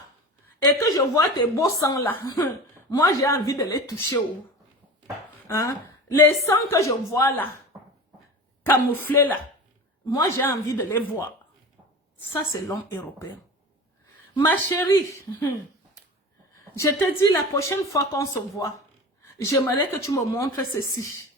et que je vois tes beaux sangs là, moi j'ai envie de les toucher. Hein? Les sangs que je vois là, camouflés là, moi j'ai envie de les voir. Ça c'est l'homme européen. Ma chérie, je te dis la prochaine fois qu'on se voit, j'aimerais que tu me montres ceci.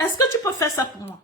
Est-ce que tu peux faire ça pour moi?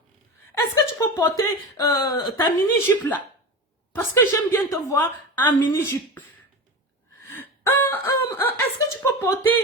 Est-ce que tu peux porter ta mini-jupe là? Parce que j'aime bien te voir en mini-jupe. Est-ce que tu peux porter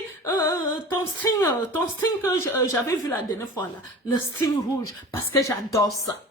ton string que j'avais vu la dernière fois là, le string rouge, parce que j'adore ça.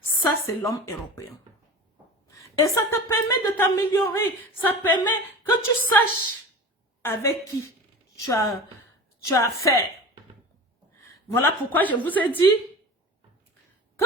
Ça, c'est l'homme européen. Et ça te permet de t'améliorer. Ça permet que tu saches avec qui tu as affaire. Voilà pourquoi je vous ai dit que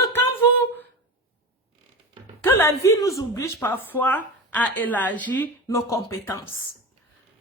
que la vie nous oblige parfois à élargir nos compétences.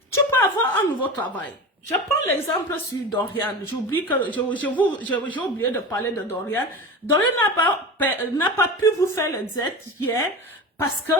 Tu peux avoir un nouveau travail. Je prends l'exemple sur Dorian. J'oublie que j'ai oublié de parler de Dorian. Dorian n'a pas pu vous faire le direct hier parce que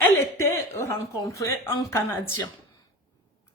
elle était rencontrée en Canadien.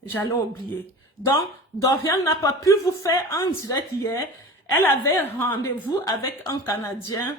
J'allais oublier. Donc, Dorian n'a pas pu vous faire un direct hier. Elle avait rendez-vous avec un Canadien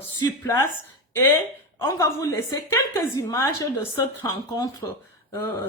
sur place et on va vous laisser quelques images de cette rencontre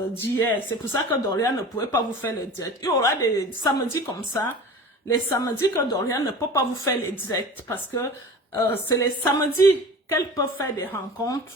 d'hier. C'est pour ça que Dorian ne pouvait pas vous faire le direct. Il y aura des samedis comme ça. Les samedis que Dorian ne peut pas vous faire les directs parce que c'est les samedis qu'elle peut faire des rencontres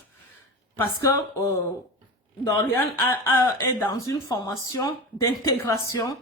parce que Dorian est dans une formation d'intégration.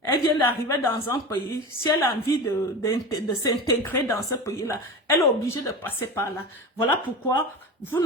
Elle vient d'arriver dans un pays. Si elle a envie de s'intégrer dans ce pays-là, elle est obligée de passer par là. Voilà pourquoi vous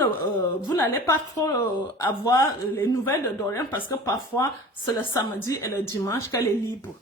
n'allez pas trop avoir les nouvelles de Dorian parce que parfois, c'est le samedi et le dimanche qu'elle est libre.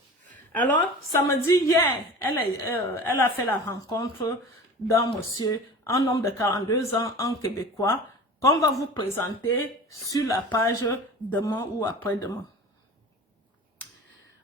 Alors, samedi, hier, elle a fait la rencontre d'un monsieur, un homme de 42 ans, un Québécois, qu'on va vous présenter sur la page demain ou après-demain.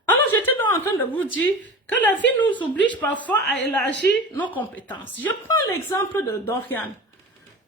Alors, j'étais donc en train de vous dire que la vie nous oblige parfois à élargir nos compétences. Je prends l'exemple de Dorian,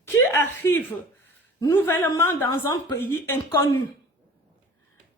qui arrive nouvellement dans un pays inconnu.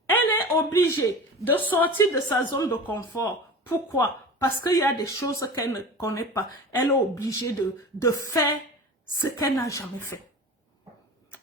Elle est obligée de sortir de sa zone de confort. Pourquoi? Parce qu'il y a des choses qu'elle ne connaît pas. Elle est obligée de faire ce qu'elle n'a jamais fait.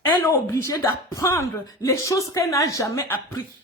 Elle est obligée d'apprendre les choses qu'elle n'a jamais apprises.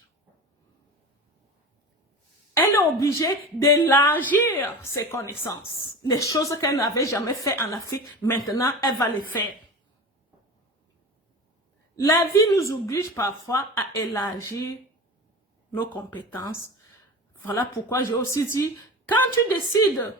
Elle est obligée d'élargir ses connaissances. Les choses qu'elle n'avait jamais fait en Afrique, maintenant, elle va les faire. La vie nous oblige parfois à élargir nos compétences. Voilà pourquoi j'ai aussi dit, quand tu décides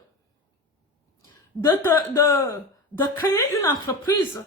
de créer une entreprise,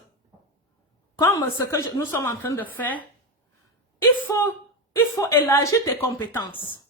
comme ce que nous sommes en train de faire, il faut élargir tes compétences.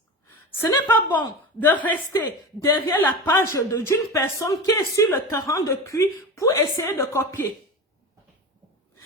Ce n'est pas bon de rester derrière la page d'une personne qui est sur le terrain depuis pour essayer de copier.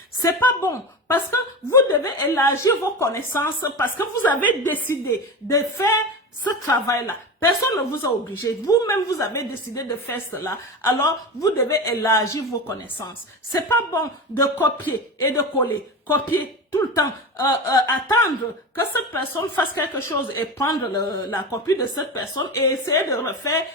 C'est pas bon parce que vous devez élargir vos connaissances parce que vous avez décidé de faire ce travail-là. Personne ne vous a obligé. Vous-même, vous avez décidé de faire cela. Alors, vous devez élargir vos connaissances. C'est pas bon de copier et de coller. Copier tout le temps. Attendre que cette personne fasse quelque chose et prendre la copie de cette personne et essayer de refaire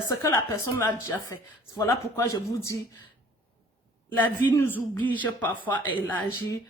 ce que la personne a déjà fait. Voilà pourquoi je vous dis, la vie nous oblige parfois à élargir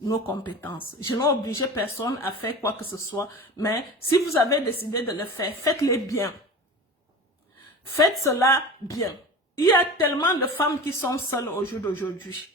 nos compétences. Je n'ai obligé personne à faire quoi que ce soit, mais si vous avez décidé de le faire, faites-le bien. Faites cela bien. Il y a tellement de femmes qui sont seules au jour d'aujourd'hui.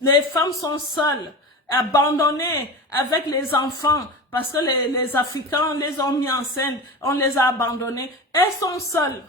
Les femmes sont seules, abandonnées avec les enfants, parce que les Africains les ont mis en scène, on les a abandonnées. Elles sont seules.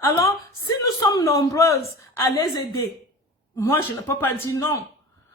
Alors, si nous sommes nombreuses à les aider, moi je ne peux pas dire non.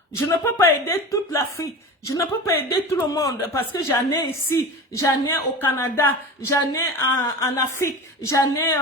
Je ne peux pas aider toute l'Afrique. Je ne peux pas aider tout le monde parce que j'en ai ici, j'en ai au Canada, j'en ai en Afrique, j'en ai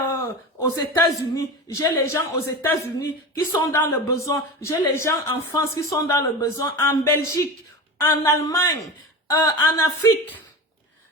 aux États-Unis. J'ai les gens aux États-Unis qui sont dans le besoin. J'ai les gens en France qui sont dans le besoin, en Belgique, en Allemagne, en Afrique.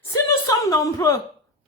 Si nous sommes nombreux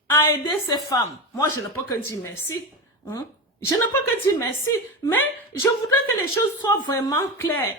à aider ces femmes, moi je ne peux que dire merci. Je ne peux que dire merci, mais je voudrais que les choses soient vraiment claires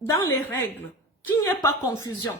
dans les règles, qu'il n'y ait pas confusion.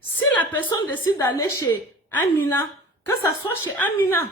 Si la personne décide d'aller chez Amina, que ça soit chez Amina.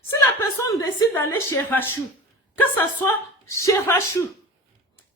Si la personne décide d'aller chez Rachou, que ça soit chez Rachou.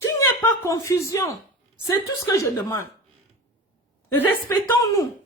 Qu'il n'y ait pas confusion. C'est tout ce que je demande. Respectons-nous.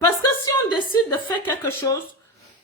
Parce que si on décide de faire quelque chose,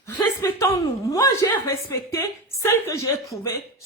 respectons-nous. Moi, j'ai respecté celle que j'ai trouvée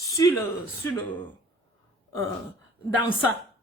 dans ça.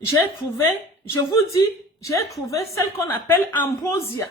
j'ai trouvé, je vous dis, j'ai trouvé celle qu'on appelle Ambrosia.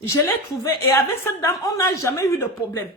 Je l'ai trouvée et avec cette dame, on n'a jamais eu de problème.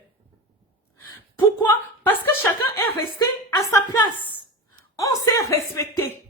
Pourquoi? Parce que chacun est resté à sa place. On s'est respecté.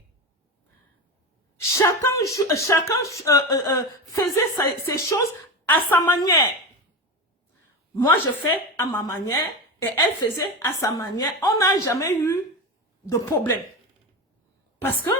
Chacun faisait ses choses à sa manière. Moi, je fais à ma manière et elle faisait à sa manière. On n'a jamais eu de problème. Parce que,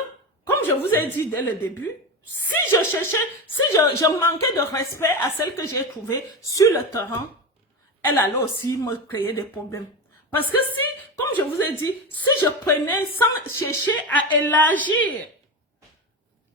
comme je vous ai dit dès le début, si je cherchais, si je manquais de respect à celle que j'ai trouvée sur le terrain, elle allait aussi me créer des problèmes. Parce que si, comme je vous ai dit, si je prenais sans chercher à élargir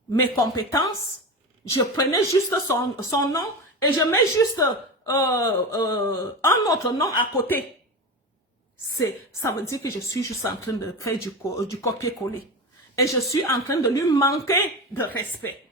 mes compétences, je prenais juste son nom et je mets juste un autre nom à côté. Ça veut dire que je suis juste en train de faire du copier-coller. Et je suis en train de lui manquer de respect.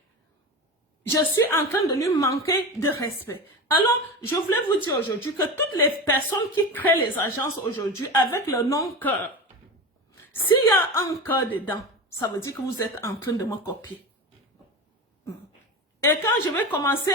Je suis en train de lui manquer de respect. Alors, je voulais vous dire aujourd'hui que toutes les personnes qui créent les agences aujourd'hui avec le nom cœur, s'il y a un cœur dedans, ça veut dire que vous êtes en train de me copier. Et quand je vais commencer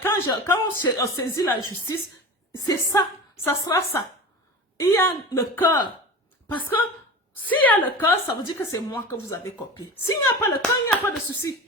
quand on saisit la justice, c'est ça, ça sera ça. Il y a le cœur. Parce que s'il y a le cœur, ça veut dire que c'est moi que vous avez copié. S'il n'y a pas le cœur, il n'y a pas de souci.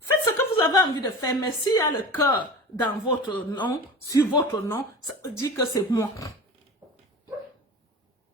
Faites ce que vous avez envie de faire, mais s'il y a le cœur dans votre nom, sur votre nom, ça veut dire que c'est moi.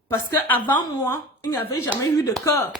Parce qu'avant moi, il n'y avait jamais eu de cœur.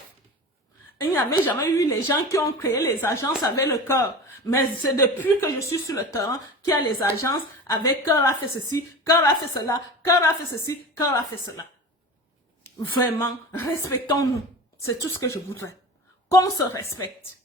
Il n'y avait jamais eu les gens qui ont créé les agences avec le cœur. Mais c'est depuis que je suis sur le terrain qu'il y a les agences avec cœur a fait ceci, cœur a fait cela, cœur a fait ceci, cœur a fait cela. Vraiment, respectons-nous. C'est tout ce que je voudrais. Qu'on se respecte.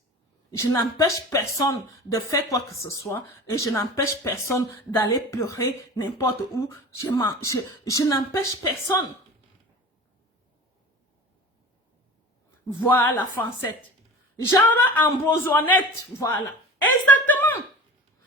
Je n'empêche personne de faire quoi que ce soit et je n'empêche personne d'aller pleurer n'importe où. Je n'empêche personne. Voilà, Francette. Genre Ambrosoinette, voilà. Exactement.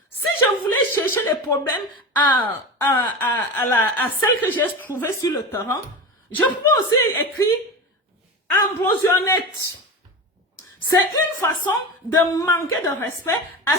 Si je voulais chercher les problèmes à celle que j'ai trouvée sur le terrain, je peux aussi écrire Ambrosoinette. C'est une façon de manquer de respect à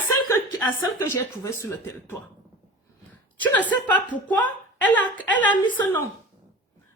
celle que j'ai trouvée sur le territoire. Tu ne sais pas pourquoi elle a mis ce nom.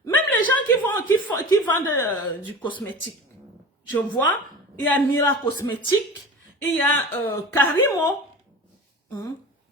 Même les gens qui vendent du cosmétique. Je vois, il y a Mira Cosmétique, il y a Karimo.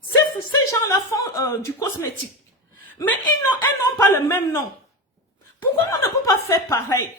Ces gens-là font du cosmétique. Mais elles n'ont pas le même nom. Pourquoi on ne peut pas faire pareil?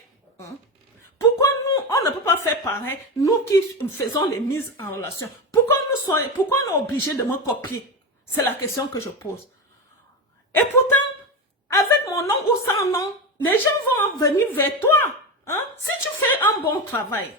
Pourquoi nous, on ne peut pas faire pareil, nous qui faisons les mises en relation? Pourquoi on est obligé de me copier? C'est la question que je pose. Et pourtant, avec mon nom ou sans nom, les gens vont venir vers toi. Si tu fais un bon travail,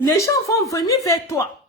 les gens vont venir vers toi.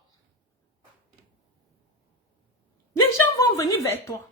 Les gens vont venir vers toi.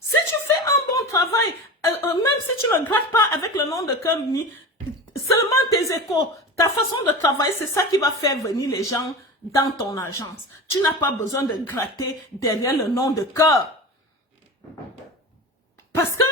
Si tu fais un bon travail, même si tu ne grattes pas avec le nom de Camille, seulement tes échos, ta façon de travailler, c'est ça qui va faire venir les gens dans ton agence. Tu n'as pas besoin de gratter derrière le nom de cœur. Parce que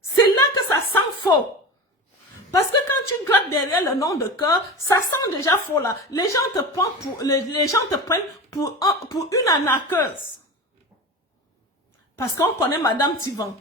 c'est là que ça sent faux. Parce que quand tu grattes derrière le nom de cœur, ça sent déjà faux là. Les gens te prennent pour une arnaqueuse. Parce qu'on connaît Madame Tivan.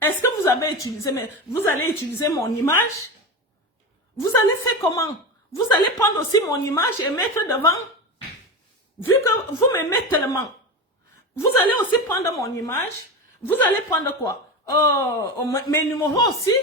Est-ce que vous allez utiliser mon image? Vous allez faire comment? Vous allez prendre aussi mon image et mettre devant? Vu que vous m'aimez tellement, vous allez aussi prendre mon image. Vous allez prendre quoi? Mes numéros aussi.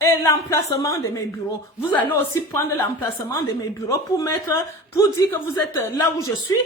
Et l'emplacement de mes bureaux. Vous allez aussi prendre l'emplacement de mes bureaux pour dire que vous êtes là où je suis.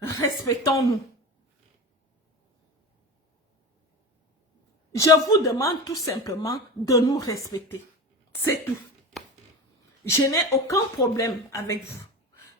Respectons-nous. Je vous demande tout simplement de nous respecter. C'est tout. Je n'ai aucun problème avec vous.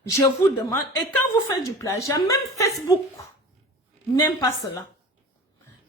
Je vous demande, et quand vous faites du plagiat, même Facebook n'aime pas cela.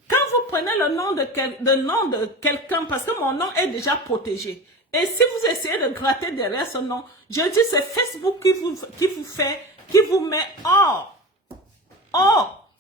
Quand vous prenez le nom de quelqu'un, parce que mon nom est déjà protégé, et si vous essayez de gratter derrière ce nom, je dis c'est Facebook qui vous met hors. Hors.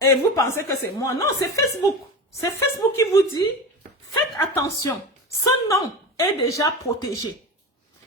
Et vous pensez que c'est moi. Non, c'est Facebook. C'est Facebook qui vous dit, faites attention, ce nom est déjà protégé.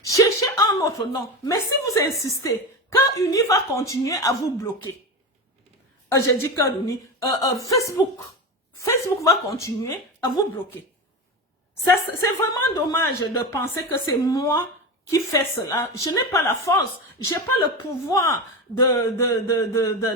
Cherchez un autre nom. Mais si vous insistez, Cœur Uni va continuer à vous bloquer. J'ai dit Cœur Uni. Facebook. Facebook va continuer à vous bloquer. C'est vraiment dommage de penser que c'est moi qui fais cela. Je n'ai pas la force. Je n'ai pas le pouvoir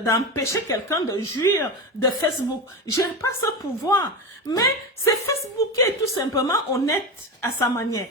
d'empêcher quelqu'un de jouir de Facebook. Je n'ai pas ce pouvoir. Mais c'est Facebook qui est tout simplement honnête à sa manière.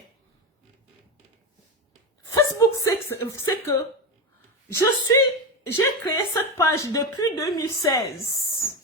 Facebook, c'est que j'ai créé cette page depuis 2016.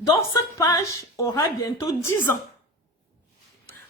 Donc, cette page aura bientôt 10 ans.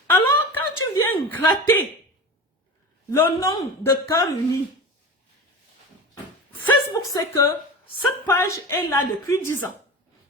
Alors, quand tu viens gratter le nom de Cœur Uni, Facebook sait que cette page est là depuis 10 ans.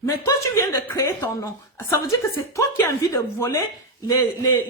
Mais toi, tu viens de créer ton nom. Ça veut dire que c'est toi qui as envie de voler les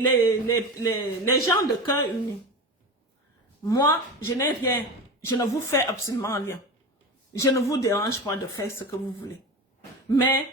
gens de Cœur Uni. Moi, je n'ai rien. Je ne vous fais absolument rien. Je ne vous dérange pas de faire ce que vous voulez. Mais,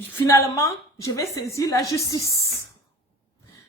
finalement, je vais saisir la justice.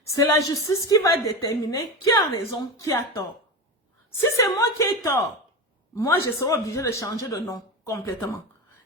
C'est la justice qui va déterminer qui a raison, qui a tort. Si c'est moi qui ai tort, moi, je serai obligé de changer de nom complètement.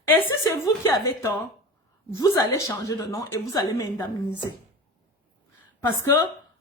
Et si c'est vous qui avez tort, vous allez changer de nom et vous allez m'indemniser. Parce que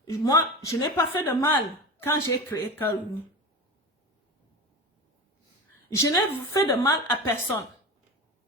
moi, je n'ai pas fait de mal quand j'ai créé Cœur Uni. Je n'ai fait de mal à personne.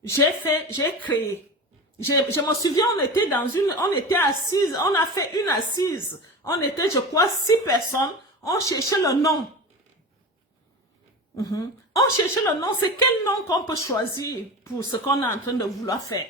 J'ai créé. Je me souviens, on était assises, on a fait une assise. On était, je crois, 6 personnes. On cherchait le nom. On cherchait le nom. C'est quel nom qu'on peut choisir pour ce qu'on est en train de vouloir faire.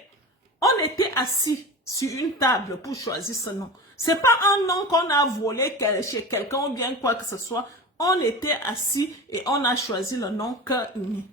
On était assis sur une table pour choisir ce nom. C'est pas un nom qu'on a volé chez quelqu'un ou bien quoi que ce soit. On était assis et on a choisi le nom Cœur Uni.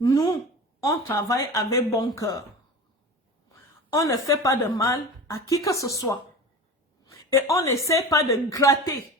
Nous, on travaille avec bon cœur. On ne fait pas de mal à qui que ce soit. Et on n'essaie pas de gratter.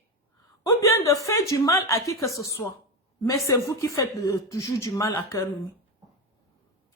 Ou bien de faire du mal à qui que ce soit. Mais c'est vous qui faites toujours du mal à Cœur Uni.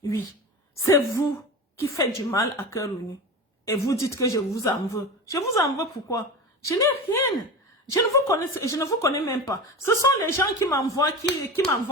Oui, c'est vous qui faites du mal à Cœur Uni. Et vous dites que je vous en veux. Je vous en veux pourquoi? Je n'ai rien. Je ne vous connais même pas. Ce sont les gens qui m'envoient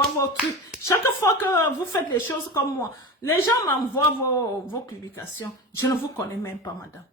vos trucs. Chaque fois que vous faites les choses comme moi, les gens m'envoient vos publications. Je ne vous connais même pas, madame.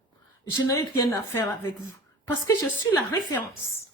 Je n'ai rien à faire avec vous. Parce que je suis la référence.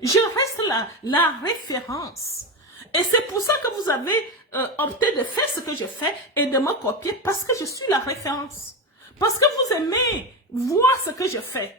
Je reste la référence. Et c'est pour ça que vous avez opté de faire ce que je fais et de me copier parce que je suis la référence. Parce que vous aimez voir ce que je fais.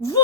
Vous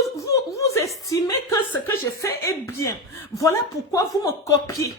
estimez que ce que je fais est bien. Voilà pourquoi vous me copiez.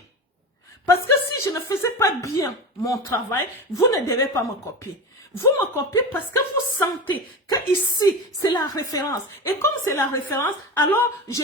Parce que si je ne faisais pas bien mon travail, vous ne devez pas me copier. Vous me copiez parce que vous sentez que ici, c'est la référence. Et comme c'est la référence, alors je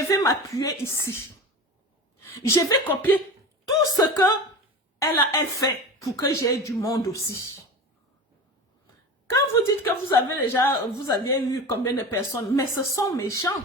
vais m'appuyer ici. Je vais copier tout ce qu'elle fait pour que j'aie du monde aussi. Quand vous dites que vous aviez eu combien de personnes, mais ce sont mes gens.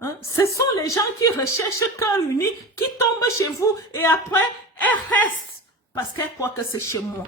Hein? Ce sont les gens qui recherchent Cœur Uni, qui tombent chez vous et après, elles restent parce qu'elles croient que c'est chez moi.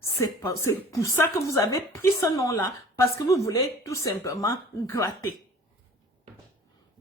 C'est pour ça que vous avez pris ce nom-là, parce que vous voulez tout simplement gratter.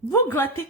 Vous grattez.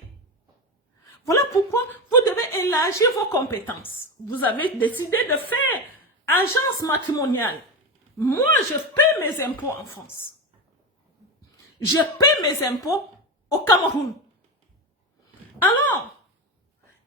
Voilà pourquoi vous devez élargir vos compétences. Vous avez décidé de faire agence matrimoniale. Moi, je paie mes impôts en France. Je paie mes impôts au Cameroun. Alors,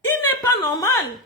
il n'est pas normal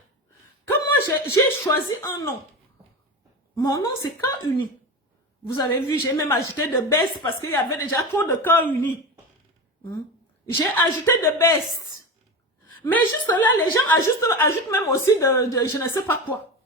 que moi, j'ai choisi un nom. Mon nom, c'est Cœur Uni. Vous avez vu, j'ai même ajouté de best parce qu'il y avait déjà trop de Cœur Uni. J'ai ajouté de best. Mais juste là, les gens ajoutent même aussi de je ne sais pas quoi.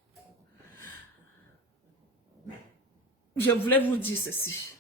Je voulais vous dire ceci.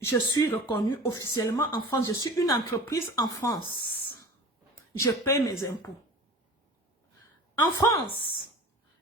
Je suis reconnue officiellement en France. Je suis une entreprise en France. Je paie mes impôts. En France,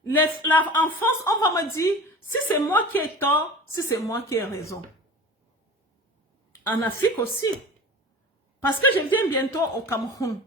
en France, on va me dire si c'est moi qui ai tort, si c'est moi qui ai raison. En Afrique aussi. Parce que je viens bientôt au Cameroun.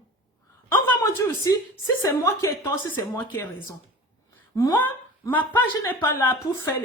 On va me dire aussi si c'est moi qui ai tort, si c'est moi qui ai raison. Moi, ma page n'est pas là pour faire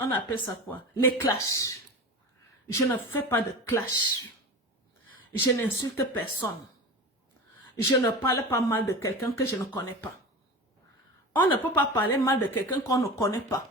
on appelle ça quoi? Les clashs. Je ne fais pas de clash. Je n'insulte personne. Je ne parle pas mal de quelqu'un que je ne connais pas. On ne peut pas parler mal de quelqu'un qu'on ne connaît pas.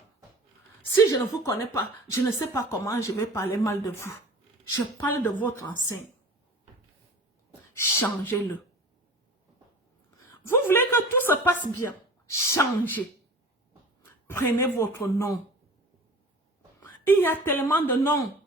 Si je ne vous connais pas, je ne sais pas comment je vais parler mal de vous. Je parle de votre enseigne. Changez-le. Vous voulez que tout se passe bien? Changez. Prenez votre nom. Il y a tellement de noms.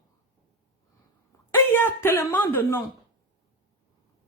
Il y a tellement de noms.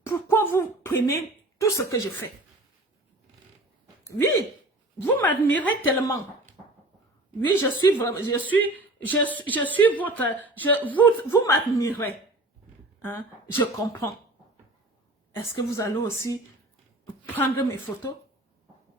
Pourquoi vous prenez tout ce que je fais? Oui, vous m'admirez tellement. Oui, je suis votre, vous m'admirez. Hein? Je comprends. Est-ce que vous allez aussi prendre mes photos?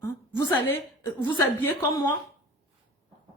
Hein? Vous allez vous habiller comme moi?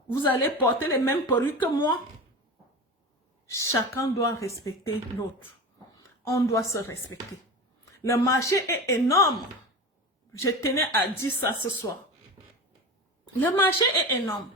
Vous allez porter les mêmes perruques que moi? Chacun doit respecter l'autre. On doit se respecter. Le marché est énorme. Je tenais à dire ça ce soir. Le marché est énorme.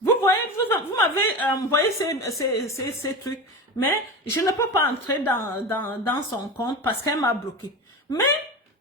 Vous voyez, vous m'avez envoyé ces trucs, mais je ne peux pas entrer dans son compte parce qu'elle m'a bloqué. Mais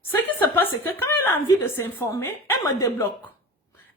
ce qui se passe, c'est que quand elle a envie de s'informer, elle me débloque.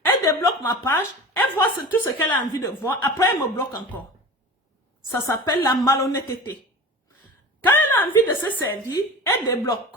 Elle débloque ma page, elle voit tout ce qu'elle a envie de voir, après elle me bloque encore. Ça s'appelle la malhonnêteté. Quand elle a envie de se servir, elle débloque.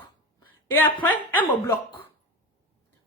Et après, elle me bloque.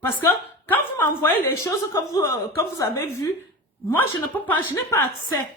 Parce que quand vous m'envoyez les choses que vous avez vues, moi, je ne peux pas, je n'ai pas accès.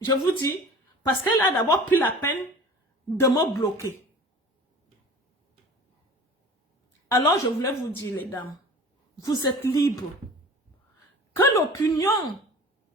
Je vous dis, parce qu'elle a d'abord pris la peine de me bloquer. Alors, je voulais vous dire, les dames, vous êtes libres. Que l'opinion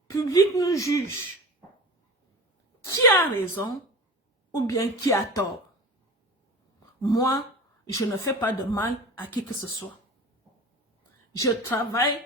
publique nous juge. Qui a raison ou bien qui a tort? Moi, je ne fais pas de mal à qui que ce soit. Je travaille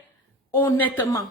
honnêtement.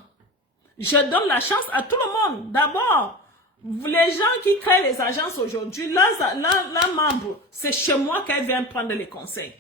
Je donne la chance à tout le monde. D'abord, les gens qui créent les agences aujourd'hui, la membre, c'est chez moi qu'elle vient prendre les conseils.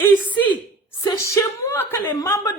Ici, c'est chez moi que les membres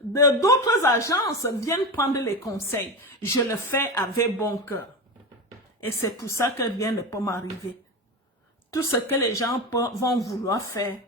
d'autres agences viennent prendre les conseils. Je le fais avec bon cœur. Et c'est pour ça que rien ne peut m'arriver. Tout ce que les gens vont vouloir faire,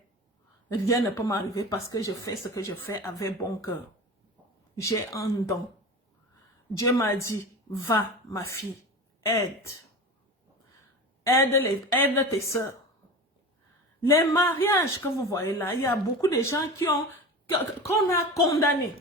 rien ne peut m'arriver parce que je fais ce que je fais avec bon cœur. J'ai un don. Dieu m'a dit, va ma fille, aide. Aide tes soeurs. Les mariages que vous voyez là, il y a beaucoup de gens qu'on a condamnés.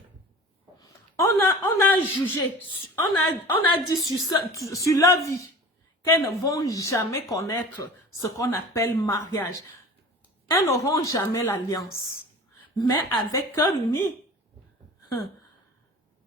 On a jugé, on a dit sur leur vie qu'elles ne vont jamais connaître ce qu'on appelle mariage. Elles n'auront jamais l'alliance. Mais avec cœur uni,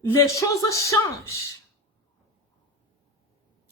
les choses changent.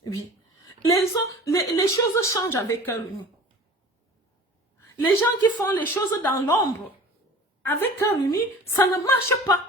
Oui. Les choses changent avec cœur uni. Les gens qui font les choses dans l'ombre, avec cœur uni, ça ne marche pas.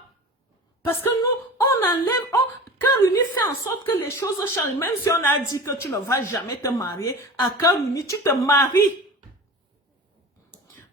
Parce que nous, on enlève, cœur uni fait en sorte que les choses changent. Même si on a dit que tu ne vas jamais te marier, à cœur uni, tu te maries.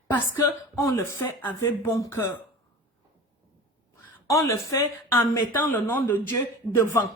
Parce qu'on le fait avec bon cœur. On le fait en mettant le nom de Dieu devant.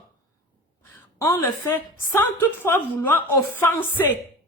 On le fait sans toutefois vouloir offenser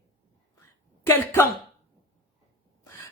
quelqu'un.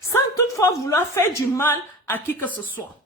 Sans toutefois vouloir faire du mal à qui que ce soit.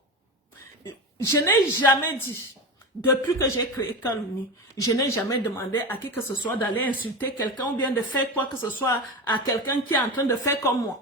Je n'ai jamais dit, depuis que j'ai créé Cœur Uni, je n'ai jamais demandé à qui que ce soit d'aller insulter quelqu'un ou bien de faire quoi que ce soit à quelqu'un qui est en train de faire comme moi.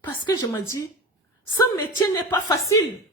Parce que je me dis, ce métier n'est pas facile.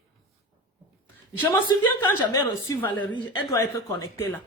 Je me souviens quand j'avais reçu Valérie, elle doit être connectée là.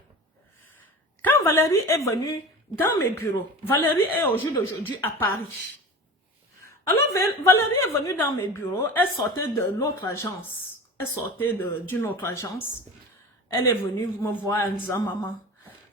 Quand Valérie est venue dans mes bureaux, Valérie est au jour d'aujourd'hui à Paris. Alors Valérie est venue dans mes bureaux, elle sortait de l'autre agence. Elle sortait d'une autre agence. Elle est venue me voir en disant, maman,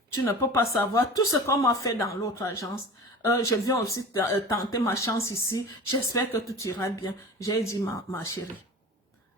tu ne peux pas savoir tout ce qu'on m'a fait dans l'autre agence. Je viens aussi tenter ma chance ici. J'espère que tout ira bien. J'ai dit, ma chérie,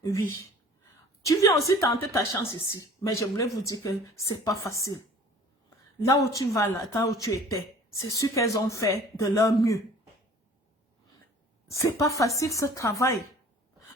oui. Tu viens aussi tenter ta chance ici. Mais je voulais vous dire que c'est pas facile. Là où tu vas, là où tu étais, c'est sûr qu'elles ont fait de leur mieux. C'est pas facile ce travail.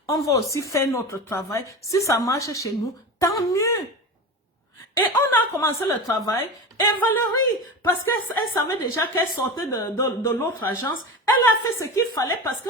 On va aussi faire notre travail. Si ça marche chez nous, tant mieux. Et on a commencé le travail. Et Valérie, parce qu'elle savait déjà qu'elle sortait de l'autre agence, elle a fait ce qu'il fallait parce que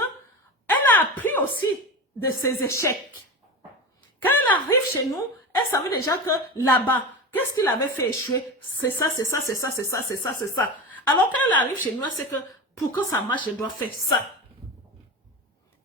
elle a appris aussi de ses échecs. Quand elle arrive chez nous, elle savait déjà que là-bas, qu'est-ce qu'il avait fait échouer? C'est ça, c'est ça, c'est ça, c'est ça, c'est ça, c'est ça. Alors quand elle arrive chez nous, elle sait que pour que ça marche, je dois faire ça.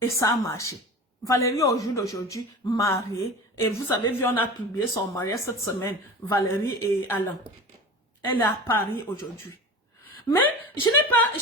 Et ça a marché. Valérie, au jour d'aujourd'hui, mariée. Et vous avez vu, on a publié son mariage cette semaine. Valérie et Alain. Elle est à Paris aujourd'hui. Mais je n'ai pas...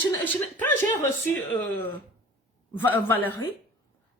quand j'ai reçu Valérie,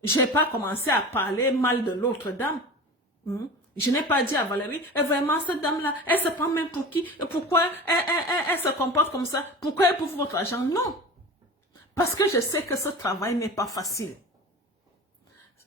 je n'ai pas commencé à parler mal de l'autre dame. Je n'ai pas dit à Valérie, et vraiment cette dame-là, elle se prend même pour qui? Et pourquoi elle se comporte comme ça? Pourquoi elle pour votre argent? Non. Parce que je sais que ce travail n'est pas facile.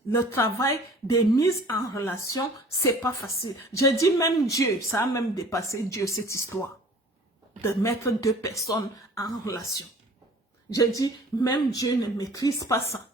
Le travail des mises en relation, c'est pas facile. Je dis même Dieu, ça a même dépassé Dieu cette histoire. De mettre deux personnes en relation. Je dis, même Dieu ne maîtrise pas ça.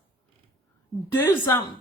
Deux âmes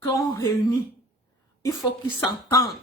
qu'on réunit, il faut qu'ils s'entendent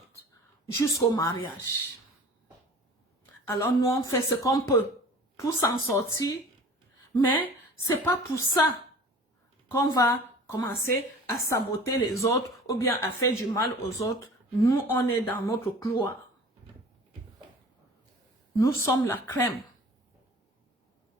jusqu'au mariage. Alors nous, on fait ce qu'on peut pour s'en sortir, mais c'est pas pour ça qu'on va commencer à saboter les autres ou bien à faire du mal aux autres. Nous, on est dans notre couloir. Nous sommes la crème.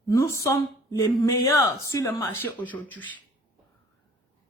Nous sommes les meilleurs sur le marché aujourd'hui.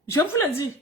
Je vous le dis,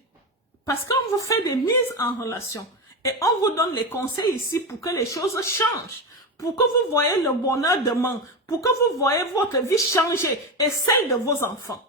parce qu'on vous fait des mises en relation et on vous donne les conseils ici pour que les choses changent, pour que vous voyez le bonheur demain, pour que vous voyez votre vie changer et celle de vos enfants.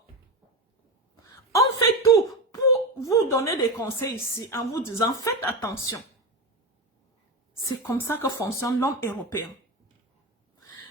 On fait tout pour vous donner des conseils ici en vous disant faites attention. C'est comme ça que fonctionne l'homme européen.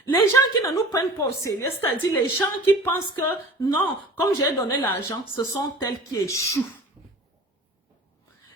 Les gens qui ne nous prennent pas au sérieux, c'est-à-dire les gens qui pensent que non, comme j'ai donné l'argent, ce sont tels qui échouent.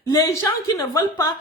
Les gens qui ne veulent pas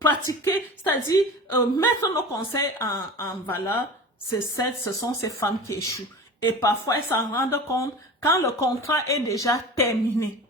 pratiquer, c'est-à-dire mettre nos conseils en valeur, ce sont ces femmes qui échouent. Et parfois, elles s'en rendent compte quand le contrat est déjà terminé.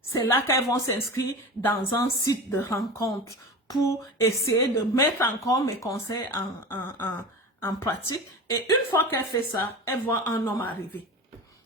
C'est là qu'elles vont s'inscrire dans un site de rencontre pour essayer de mettre encore mes conseils en pratique. Et une fois qu'elle fait ça, elle voit un homme arriver.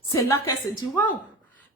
C'est là qu'elle se dit, waouh,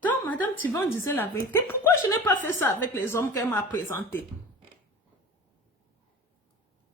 donc Madame Tivon disait la vérité. Pourquoi je n'ai pas fait ça avec les hommes qu'elle m'a présentés?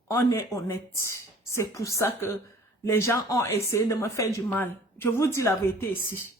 On est honnête. C'est pour ça que les gens ont essayé de me faire du mal. Je vous dis la vérité ici.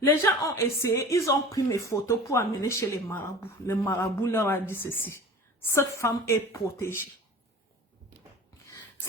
Les gens ont essayé, ils ont pris mes photos pour amener chez les marabouts. Le marabout leur a dit ceci. Cette femme est protégée.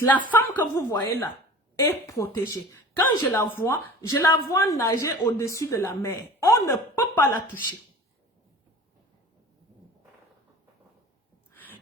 La femme que vous voyez là est protégée. Quand je la vois nager au-dessus de la mer. On ne peut pas la toucher.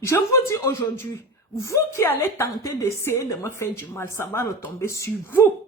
Je vous dis aujourd'hui, vous qui allez tenter d'essayer de me faire du mal, ça va retomber sur vous.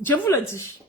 Je vous le dis.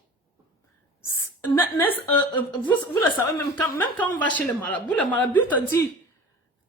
Vous le savez, même quand on va chez le marabout te dit,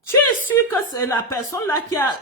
tu es sûr que c'est la personne là qui a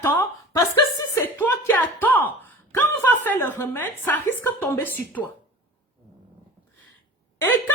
tort? Parce que si c'est toi qui as tort, quand on va faire le remède, ça risque de tomber sur toi. Et quand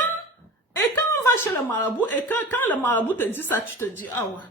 on va chez le marabout, et quand le marabout te dit ça, tu te dis, ah ouais,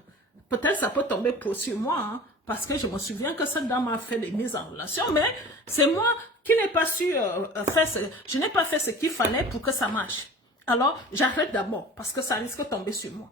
peut-être ça peut tomber sur moi, hein, parce que je me souviens que cette dame a fait des mises en relation, mais c'est moi qui n'ai pas su je n'ai pas fait ce qu'il fallait pour que ça marche. Alors, j'arrête d'abord, parce que ça risque de tomber sur moi.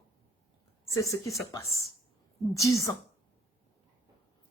C'est ce qui se passe. 10 ans.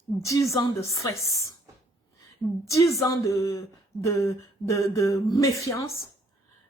10 ans de stress. 10 ans de méfiance.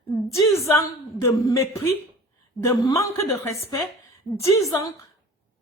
10 ans de mépris, de manque de respect. 10 ans,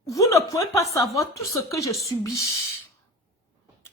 vous ne pouvez pas savoir tout ce que je subis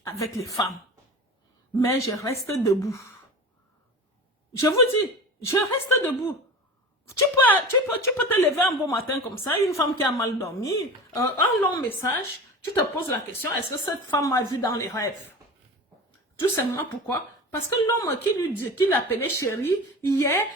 avec les femmes. Mais je reste debout. Je vous dis, je reste debout. Tu peux te lever un beau matin comme ça, une femme qui a mal dormi, un long message, tu te poses la question, est-ce que cette femme m'a vu dans les rêves? Tout simplement pourquoi? Parce que l'homme qui l'appelait chérie hier,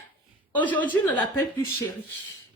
aujourd'hui ne l'appelle plus chérie.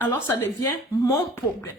Alors ça devient mon problème.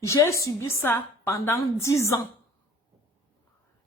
J'ai subi ça pendant 10 ans.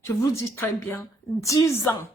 Je vous dis très bien, 10 ans.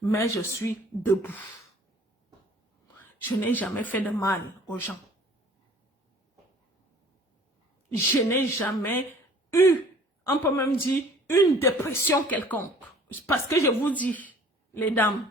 Mais je suis debout. Je n'ai jamais fait de mal aux gens. je n'ai jamais eu, on peut même dire, une dépression quelconque. Parce que je vous dis, les dames,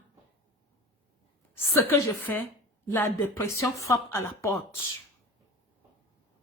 ce que je fais, la dépression frappe à la porte.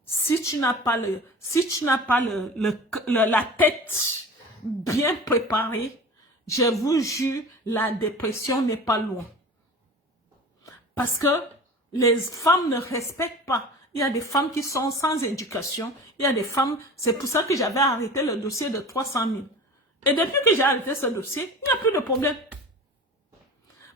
Si tu n'as pas la tête bien préparée, je vous jure, la dépression n'est pas loin. Parce que les femmes ne respectent pas. Il y a des femmes qui sont sans éducation. Il y a des femmes, c'est pour ça que j'avais arrêté le dossier de 300 000. Et depuis que j'ai arrêté ce dossier, il n'y a plus de problème.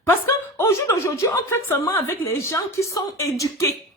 Parce qu'au jour d'aujourd'hui, on traite seulement avec les gens qui sont éduqués.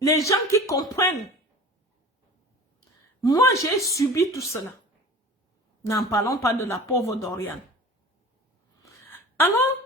Les gens qui comprennent. Moi, j'ai subi tout cela. N'en parlons pas de la pauvre Doriane. Alors,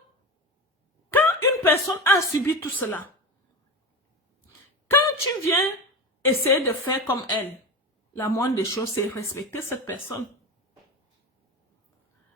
quand une personne a subi tout cela, quand tu viens essayer de faire comme elle, la moindre des choses, c'est respecter cette personne.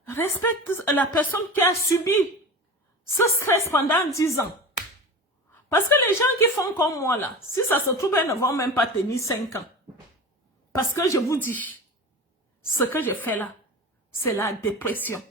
Respecte la personne qui a subi ce stress pendant 10 ans. Parce que les gens qui font comme moi là, si ça se trouve, ils ne vont même pas tenir 5 ans. Parce que je vous dis, ce que je fais là, c'est la dépression.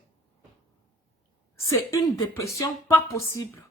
C'est une dépression pas possible.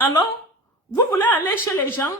Alors, vous voulez aller chez les gens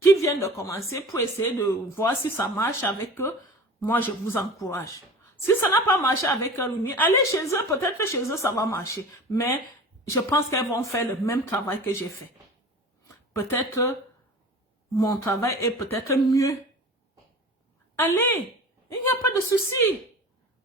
qui viennent de commencer pour essayer de voir si ça marche avec eux. Moi, je vous encourage. Si ça n'a pas marché avec eux, allez chez eux, peut-être chez eux ça va marcher. Mais je pense qu'elles vont faire le même travail que j'ai fait. Peut-être mon travail est peut-être mieux. Allez, il n'y a pas de souci.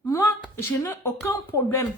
Moi, je n'ai aucun problème.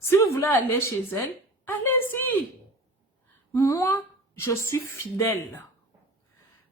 Si vous voulez aller chez elle, allez-y. Moi, je suis fidèle.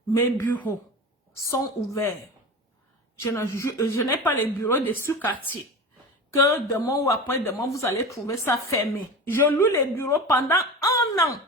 Mes bureaux sont ouverts. Je n'ai pas les bureaux des sous-quartiers. Que demain ou après-demain, vous allez trouver ça fermé. Je loue les bureaux pendant 1 an.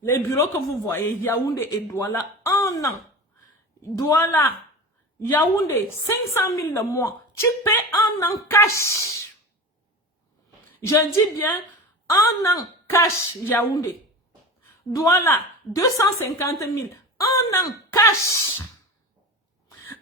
Les bureaux que vous voyez, Yaoundé et Douala, 1 an. Douala, Yaoundé, 500 000 le mois. Tu paies 1 an cash. Je dis bien 1 an cash, Yaoundé. Douala, 250 000. 1 an cash.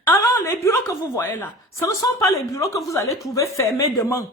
Alors, les bureaux que vous voyez là, ce ne sont pas les bureaux que vous allez trouver fermés demain.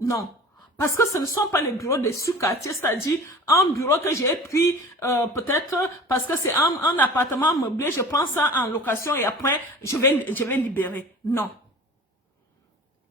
Non. Parce que ce ne sont pas les bureaux des sous-quartiers, c'est-à-dire un bureau que j'ai pris peut-être parce que c'est un appartement meublé, je prends ça en location et après, je vais libérer. Non.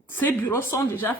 Ces bureaux sont déjà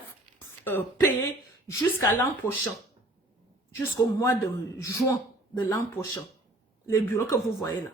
payés jusqu'à l'an prochain. Jusqu'au mois de juin de l'an prochain. Les bureaux que vous voyez là.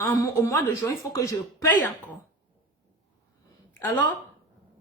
Au mois de juin, il faut que je paye encore. Alors,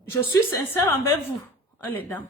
je suis sincère envers vous, les dames.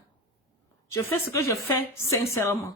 Je fais ce que je fais sincèrement.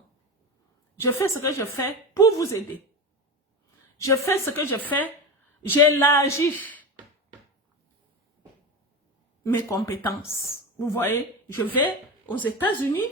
Je fais ce que je fais pour vous aider. Je fais ce que je fais, j'élargis mes compétences. Vous voyez, je vais aux États-Unis,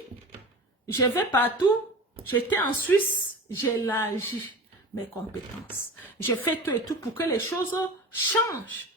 je vais partout. J'étais en Suisse, j'élargis mes compétences. Je fais tout et tout pour que les choses changent,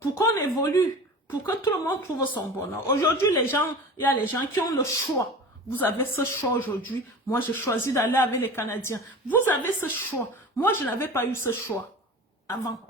pour qu'on évolue, pour que tout le monde trouve son bonheur. Aujourd'hui, il y a les gens qui ont le choix. Vous avez ce choix aujourd'hui. Moi, j'ai choisi d'aller avec les Canadiens. Vous avez ce choix. Moi, je n'avais pas eu ce choix avant.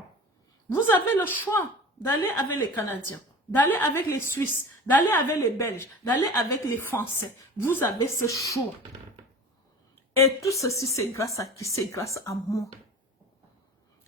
Vous avez le choix d'aller avec les Canadiens, d'aller avec les Suisses, d'aller avec les Belges, d'aller avec les Français. Vous avez ce choix. Et tout ceci, c'est grâce à qui? C'est grâce à moi.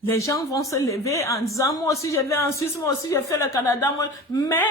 Les gens vont se lever en disant, moi aussi je vais en Suisse, moi aussi je fais le Canada. Moi. Mais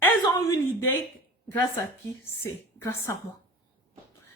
elles ont une idée, grâce à qui? C'est grâce à moi.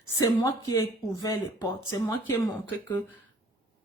C'est moi qui ai ouvert les portes. C'est moi qui ai montré que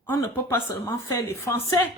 on ne peut pas seulement faire les Français.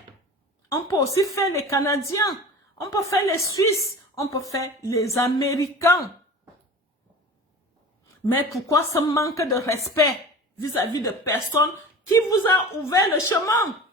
On peut aussi faire les Canadiens. On peut faire les Suisses. On peut faire les Américains. Mais pourquoi ce manque de respect vis-à-vis de personnes qui vous a ouvert le chemin?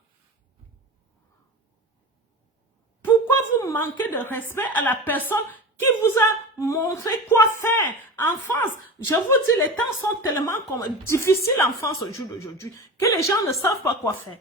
Pourquoi vous manquez de respect à la personne qui vous a montré quoi faire en France? Je vous dis, les temps sont tellement difficiles en France au jour d'aujourd'hui que les gens ne savent pas quoi faire.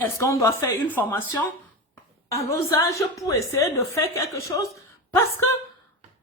Est-ce qu'on doit faire une formation à nos âges pour essayer de faire quelque chose? Parce que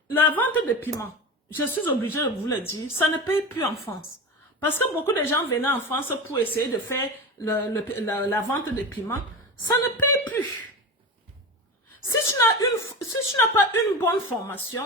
la vente de piment, je suis obligée de vous le dire, ça ne paye plus en France. Parce que beaucoup de gens venaient en France pour essayer de faire la vente de piments. Ça ne paye plus. Si tu n'as pas une bonne formation,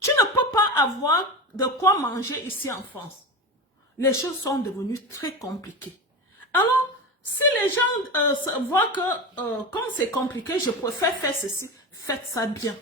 tu ne peux pas avoir de quoi manger ici en France. Les choses sont devenues très compliquées. Alors, si les gens voient que comme c'est compliqué, je préfère faire ceci, faites ça bien.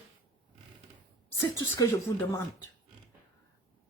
C'est tout ce que je vous demande.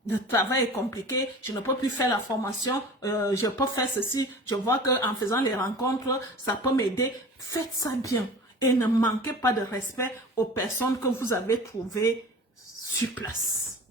Le travail est compliqué, je ne peux plus faire la formation, je peux faire ceci, je vois qu'en faisant les rencontres, ça peut m'aider. Faites ça bien et ne manquez pas de respect aux personnes que vous avez trouvées sur place.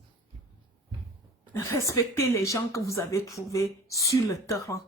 Respectez les gens que vous avez trouvés sur le terrain.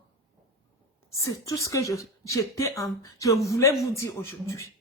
C'est tout ce que je voulais vous dire aujourd'hui.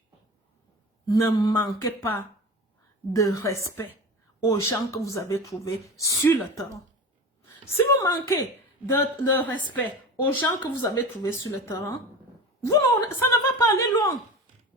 Ne manquez pas de respect aux gens que vous avez trouvés sur le terrain. Si vous manquez de respect aux gens que vous avez trouvés sur le terrain, ça ne va pas aller loin.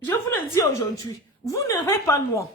Je vous le dis aujourd'hui, vous n'irez pas loin.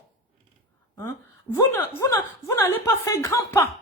Hein? Vous n'allez pas faire grand pas.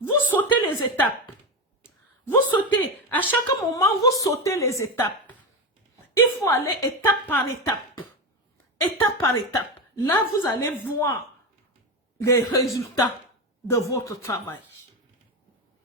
Vous sautez les étapes. Vous sautez, à chaque moment, vous sautez les étapes. Il faut aller étape par étape. Étape par étape. Là, vous allez voir les résultats de votre travail.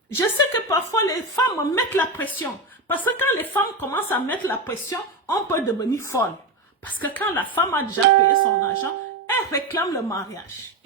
Je sais que parfois, les femmes mettent la pression. Parce que quand les femmes commencent à mettre la pression, on peut devenir folle. Parce que quand la femme a déjà payé son argent, elle réclame le mariage.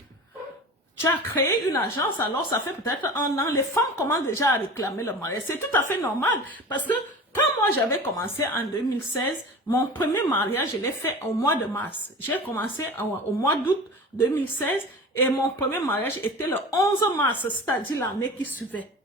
Tu as créé une agence, alors ça fait peut-être 1 an. Les femmes commencent déjà à réclamer le mariage. C'est tout à fait normal. Parce que quand moi j'avais commencé en 2016, mon premier mariage, je l'ai fait au mois de mars. J'ai commencé au mois d'août 2016 et mon premier mariage était le 11 mars, c'est-à-dire l'année qui suivait.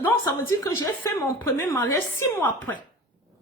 Donc ça veut dire que j'ai fait mon premier mariage 6 mois après.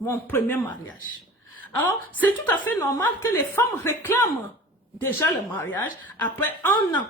Mon premier mariage. Alors c'est tout à fait normal que les femmes réclament déjà le mariage après 1 an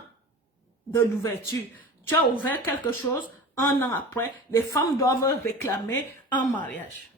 de l'ouverture. Tu as ouvert quelque chose, 1 an après, les femmes doivent réclamer un mariage.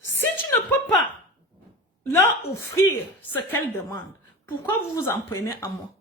Si tu ne peux pas leur offrir ce qu'elles demandent, pourquoi vous vous en prenez à moi?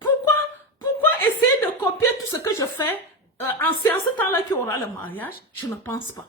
Pourquoi essayer de copier tout ce que je fais en ce temps-là qu'il y aura le mariage? Je ne pense pas.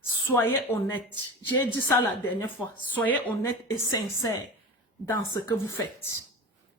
Soyez honnête. J'ai dit ça la dernière fois. Soyez honnête et sincère dans ce que vous faites.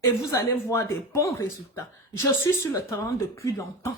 Et vous allez voir des bons résultats. Je suis sur le terrain depuis longtemps.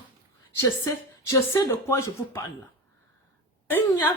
Je sais de quoi je vous parle là. Il y a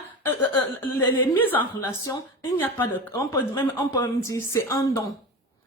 les mises en relation, il n'y a pas de... On peut même dire c'est un don.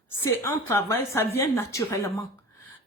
C'est un travail, ça vient naturellement.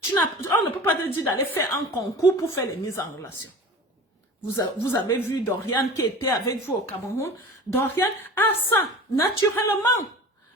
On ne peut pas te dire d'aller faire un concours pour faire les mises en relation. Vous avez vu Dorian qui était avec vous au Cameroun. Dorian a ça naturellement.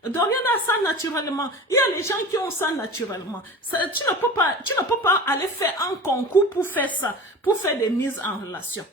Dorian a ça naturellement. Il y a les gens qui ont ça naturellement. Tu ne peux pas aller faire un concours pour faire ça, pour faire des mises en relation.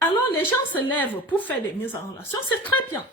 Alors les gens se lèvent pour faire des mises en relation, c'est très bien.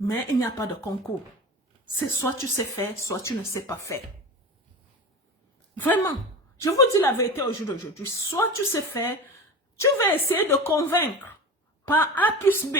Mais il n'y a pas de concours. C'est soit tu sais faire, soit tu ne sais pas faire. Vraiment, je vous dis la vérité au jour d'aujourd'hui. Soit tu sais faire, tu vas essayer de convaincre par A plus B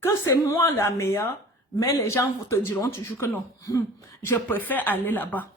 que c'est moi la meilleure, mais les gens te diront toujours que non. Je préfère aller là-bas.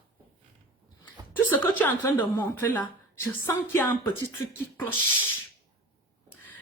Tout ce que tu es en train de montrer là, je sens qu'il y a un petit truc qui cloche.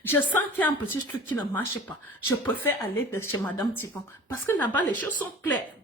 Je sens qu'il y a un petit truc qui ne marche pas. Je préfère aller de chez Madame Thibon. Parce que là-bas, les choses sont claires.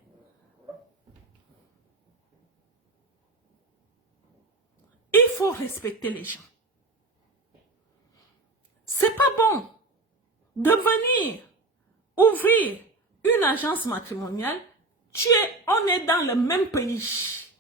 Il faut respecter les gens. C'est pas bon de venir ouvrir une agence matrimoniale. On est dans le même pays.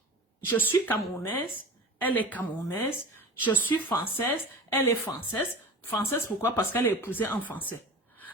Je suis camerounaise, elle est camerounaise. Je suis française, elle est française. Française, pourquoi? Parce qu'elle est épousée en français.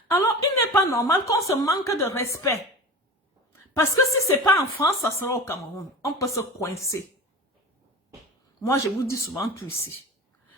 Alors, il n'est pas normal qu'on se manque de respect. Parce que si ce n'est pas en France, ça sera au Cameroun. On peut se coincer. Moi, je vous dis souvent tout ici.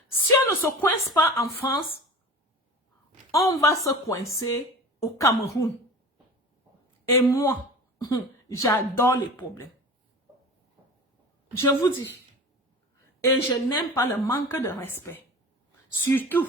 Si on ne se coince pas en France, on va se coincer au Cameroun. Et moi, j'adore les problèmes. Je vous dis. Et je n'aime pas le manque de respect. Surtout,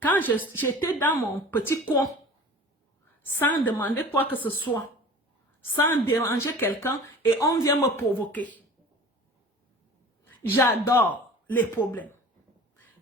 quand j'étais dans mon petit coin, sans demander quoi que ce soit, sans déranger quelqu'un, et on vient me provoquer. J'adore les problèmes.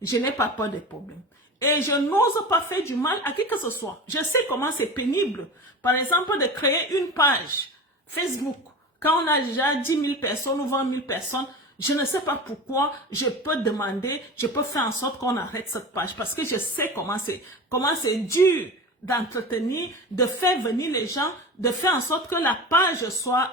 Je n'ai pas peur des problèmes. Et je n'ose pas faire du mal à qui que ce soit. Je sais comment c'est pénible. Par exemple, de créer une page Facebook. Quand on a déjà 10 000 personnes ou 20 000 personnes, je ne sais pas pourquoi je peux demander, je peux faire en sorte qu'on arrête cette page. Parce que je sais comment c'est dur d'entretenir, de faire venir les gens, de faire en sorte que la page soit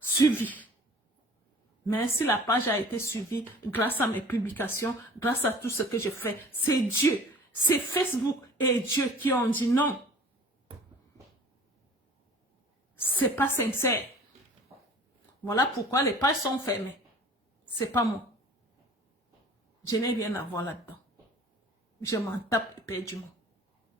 suivie. Mais si la page a été suivie grâce à mes publications, grâce à tout ce que je fais, c'est Dieu, c'est Facebook et Dieu qui ont dit non. C'est pas sincère. Voilà pourquoi les pages sont fermées. C'est pas moi. Je n'ai rien à voir là-dedans. Je m'en tape éperdument.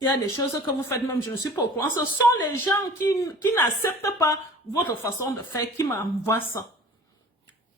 Il y a des choses que vous faites même, je ne suis pas au courant. Ce sont les gens qui n'acceptent pas votre façon de faire qui m'envoient ça.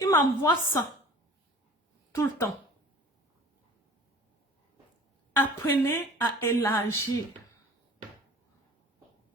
Ils m'envoient ça tout le temps. Apprenez à élargir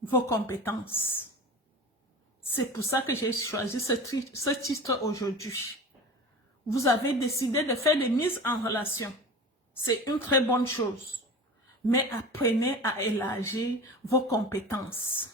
vos compétences. C'est pour ça que j'ai choisi ce titre aujourd'hui. Vous avez décidé de faire des mises en relation. C'est une très bonne chose. Mais apprenez à élargir vos compétences.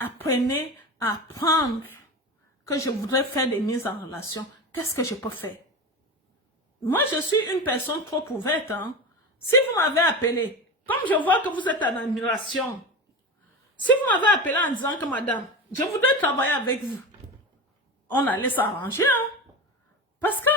Apprenez à apprendre que je voudrais faire des mises en relation. Qu'est-ce que je peux faire? Moi, je suis une personne trop ouverte. Hein? Si vous m'avez appelé, comme je vois que vous êtes en admiration, si vous m'avez appelé en disant que madame, je voudrais travailler avec vous, on allait s'arranger. Hein? Parce que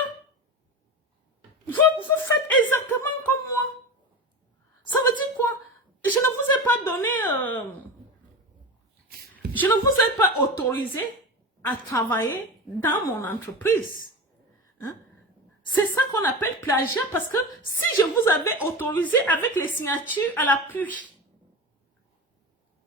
vous faites exactement comme moi. Ça veut dire quoi? Je ne vous ai pas donné... je ne vous ai pas autorisé à travailler dans mon entreprise. Hein? C'est ça qu'on appelle plagiat parce que si je vous avais autorisé avec les signatures à l'appui,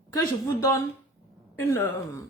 que je vous donne une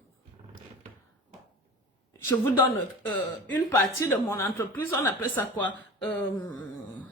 partie de mon entreprise, on appelle ça quoi? Une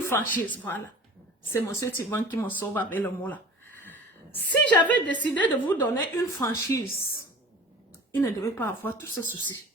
franchise, voilà. C'est M. Thibault qui me sauve avec le mot là. Si j'avais décidé de vous donner une franchise, il ne devait pas avoir tous ces soucis.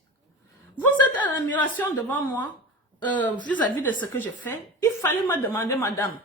Vous êtes en admiration devant moi vis-à-vis de ce que je fais. Il fallait me demander, madame,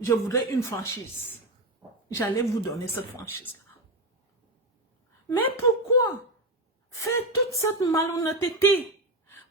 je voudrais une franchise. J'allais vous donner cette franchise-là. Mais pourquoi faire toute cette malhonnêteté?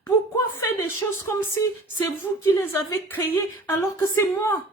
Pourquoi faire des choses comme si c'est vous qui les avez créées alors que c'est moi?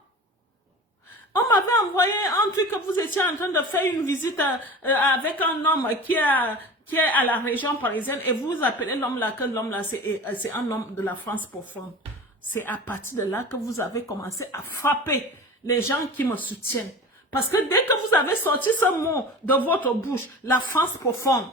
On m'avait envoyé un truc que vous étiez en train de faire une visite avec un homme qui est à la région parisienne et vous appelez l'homme là que l'homme là c'est un homme de la France profonde. C'est à partir de là que vous avez commencé à frapper les gens qui me soutiennent. Parce que dès que vous avez sorti ce mot de votre bouche, la France profonde,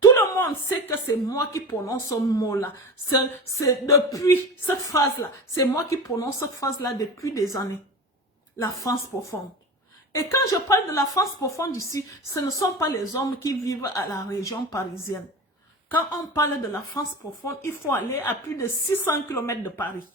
tout le monde sait que c'est moi qui prononce ce mot-là. C'est depuis cette phrase-là. C'est moi qui prononce cette phrase-là depuis des années. La France profonde. Et quand je parle de la France profonde ici, ce ne sont pas les hommes qui vivent à la région parisienne. Quand on parle de la France profonde, il faut aller à plus de 600 km de Paris.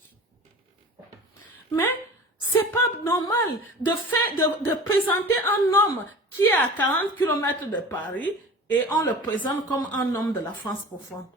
Mais c'est pas normal de présenter un homme qui est à 40 km de Paris et on le présente comme un homme de la France profonde.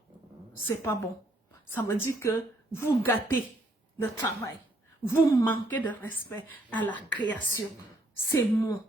C'est pas bon. Ça veut dire que vous gâtez le travail. Vous manquez de respect à la création. C'est moi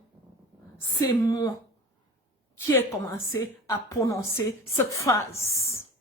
qui ai commencé à prononcer cette phrase.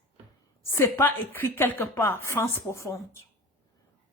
C'est pas écrit quelque part, France profonde.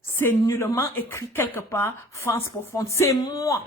C'est nullement écrit quelque part, France profonde. C'est moi.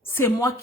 C'est moi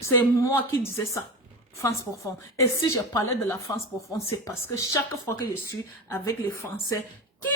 c'est moi qui disais ça. France profonde. Et si je parlais de la France profonde, c'est parce que chaque fois que je suis avec les Français qui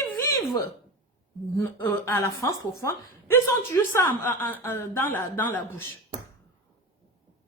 vivent à la France profonde, ils ont toujours ça dans la bouche.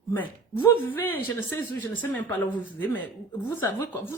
Mais vous vivez, je ne sais même pas là où vous vivez, mais vous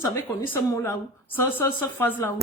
avez connu ce mot-là où, cette phrase-là où.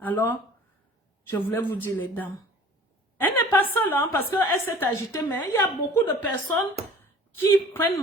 Alors, je voulais vous dire, les dames, elle n'est pas seule, hein, parce qu'elle s'est agitée, mais il y a beaucoup de personnes qui prennent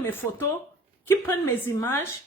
mes photos, qui prennent mes images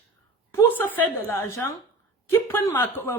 pour se faire de l'argent, qui prennent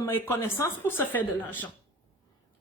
mes connaissances pour se faire de l'argent.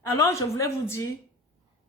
Alors, je voulais vous dire,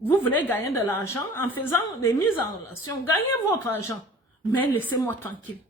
Vous voulez gagner de l'argent en faisant des mises en relation. Gagnez votre argent, mais laissez-moi tranquille.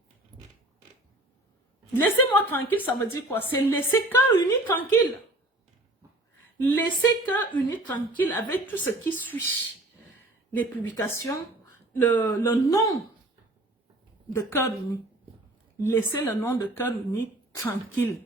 Laissez-moi tranquille, ça veut dire quoi? C'est laisser Cœur Uni tranquille. Laissez Cœur Uni tranquille avec tout ce qui suit. Les publications, le nom de Cœur Uni. Laissez le nom de Cœur Uni tranquille.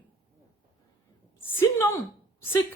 Sinon, c'est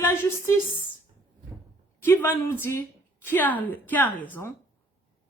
la justice qui va nous dire qui a raison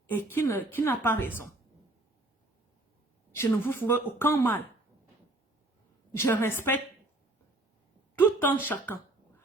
et qui n'a pas raison. Je ne vous ferai aucun mal. Je respecte tout un chacun.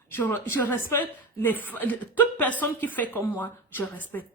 Je respecte toute personne qui fait comme moi, je respecte.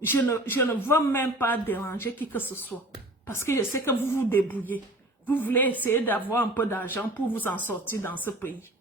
Je ne veux même pas déranger qui que ce soit. Parce que je sais que vous vous débrouillez. Vous voulez essayer d'avoir un peu d'argent pour vous en sortir dans ce pays.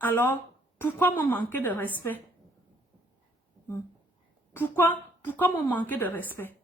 Alors, pourquoi me manquer de respect? Pourquoi me manquer de respect?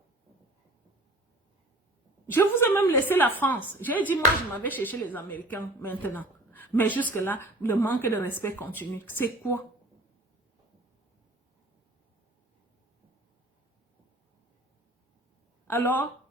Je vous ai même laissé la France. J'ai dit, moi, je m'avais cherché les Américains maintenant. Mais jusque-là, le manque de respect continue. C'est quoi? Alors,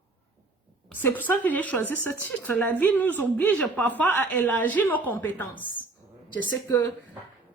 c'est pour ça que j'ai choisi ce titre. La vie nous oblige parfois à élargir nos compétences. Je sais que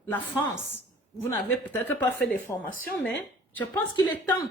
la France, vous n'avez peut-être pas fait des formations, mais je pense qu'il est temps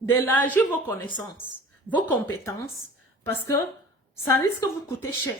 d'élargir vos connaissances, vos compétences, parce que ça risque de vous coûter cher.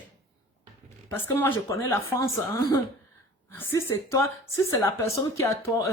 Parce que moi, je connais la France. Hein? Si c'est toi, si c'est la personne qui a tort,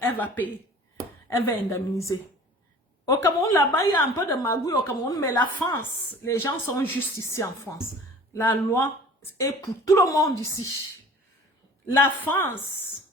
elle va payer. Elle va indemniser. Au Cameroun, là-bas, il y a un peu de magouille au Cameroun, mais la France, les gens sont juste ici en France. La loi est pour tout le monde ici. La France,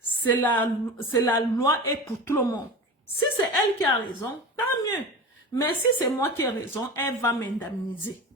c'est la loi est pour tout le monde. Si c'est elle qui a raison, tant mieux. Mais si c'est moi qui ai raison, elle va m'indemniser.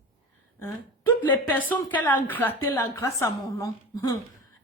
Hein? Toutes les personnes qu'elle a grattées là grâce à mon nom,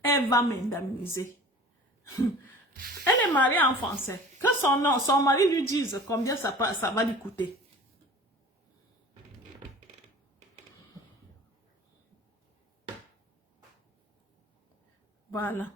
elle va m'indemniser. Elle est mariée en français. Que son mari lui dise combien ça va lui coûter. Voilà.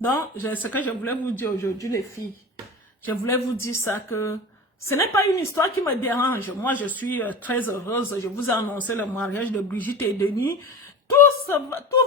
Donc, ce que je voulais vous dire aujourd'hui, les filles. Je voulais vous dire ça que ce n'est pas une histoire qui me dérange. Moi, je suis très heureuse. Je vous ai annoncé le mariage de Brigitte et Denis. Tout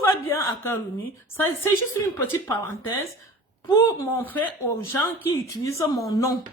va bien à Cœur Uni. C'est juste une petite parenthèse pour montrer aux gens qui utilisent mon nom.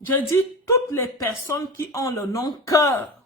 Je dis toutes les personnes qui ont le nom Cœur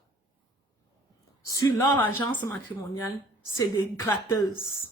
sur leur agence matrimoniale, c'est des gratteuses.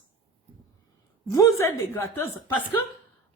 Vous êtes des gratteuses parce que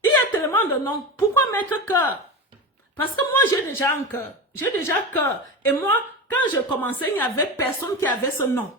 il y a tellement de noms. Pourquoi mettre Cœur? Parce que moi, j'ai déjà un cœur. J'ai déjà Cœur. Et moi, quand je commençais, il n'y avait personne qui avait ce nom.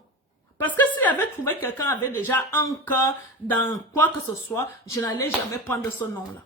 Parce que si j'avais trouvé quelqu'un qui avait déjà un cœur dans quoi que ce soit, je n'allais jamais prendre ce nom-là.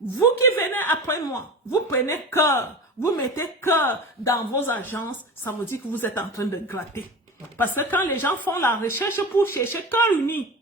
Vous qui venez après moi, vous prenez Cœur, vous mettez Cœur dans vos agences, ça veut dire que vous êtes en train de gratter. Parce que quand les gens font la recherche pour chercher Cœur Uni,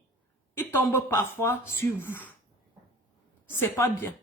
ils tombent parfois sur vous. C'est pas bien.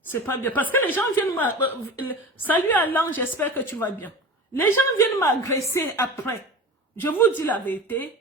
C'est pas bien. Parce que les gens viennent salut Alain, j'espère que tu vas bien. Les gens viennent m'agresser après. Je vous dis la vérité.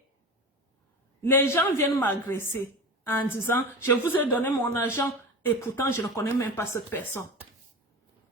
Les gens viennent m'agresser en disant, je vous ai donné mon argent et pourtant je ne connais même pas cette personne.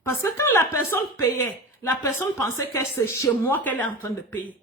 Parce que quand la personne payait, la personne pensait que c'est chez moi qu'elle est en train de payer.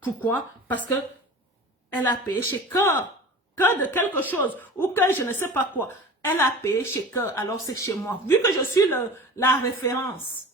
Pourquoi? Parce que elle a payé chez Cœur. Cœur de quelque chose. Ou que je ne sais pas quoi. Elle a payé chez Cœur. Alors c'est chez moi. Vu que je suis la référence.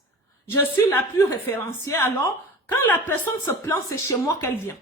Je suis la plus référenciée. Alors, quand la personne se plaint, c'est chez moi qu'elle vient.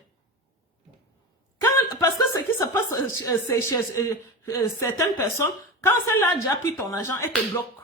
Parce que ce qui se passe, c'est chez certaines personnes. Quand celle-là a déjà pris ton argent, elle te bloque.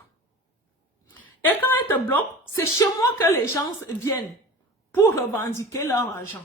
Et quand elle te bloque, c'est chez moi que les gens viennent pour revendiquer leur argent.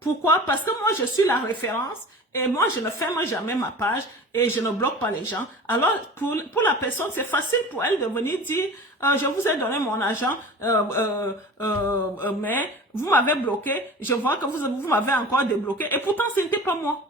Pourquoi? Parce que moi, je suis la référence et moi, je ne ferme jamais ma page et je ne bloque pas les gens. Alors, pour la personne, c'est facile pour elle de venir dire je vous ai donné mon argent, mais vous m'avez bloqué. Je vois que vous m'avez encore débloqué et pourtant, ce n'était pas moi.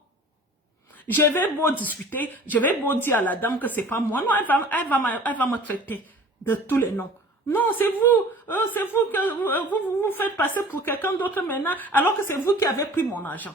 Je vais beau discuter, je vais beau dire à la dame que c'est pas moi. Non, elle va me traiter de tous les noms. Non, c'est vous que vous faites passer pour quelqu'un d'autre maintenant, alors que c'est vous qui avez pris mon argent.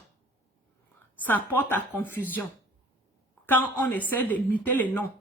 ça porte à confusion quand on essaie d'imiter les noms.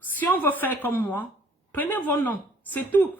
Si on veut faire comme moi, prenez vos noms, c'est tout.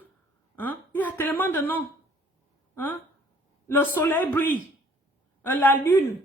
Hein? Il y a tellement de noms. Hein? Le soleil brille, la lune,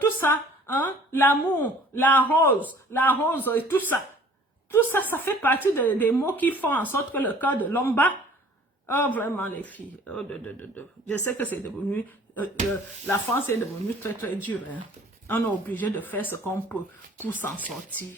tout ça, hein? L'amour, la rose et tout ça. Tout ça, ça fait partie des mots qui font en sorte que le cœur de l'homme bat. Oh, vraiment, les filles. Oh, je sais que c'est devenu... la France est devenue très, très dure. Hein? On est obligé de faire ce qu'on peut pour s'en sortir.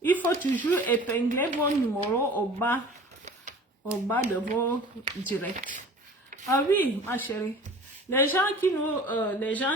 Il faut toujours épingler vos numéros au bas de vos directs. Ah oui, ma chérie. Les gens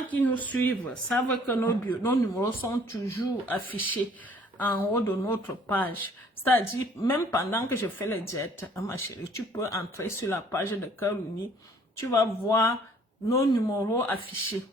qui nous suivent savent que nos numéros sont toujours affichés en haut de notre page. C'est-à-dire, même pendant que je fais le direct, ma chérie, tu peux entrer sur la page de Cœur Uni. Tu vas voir nos numéros affichés.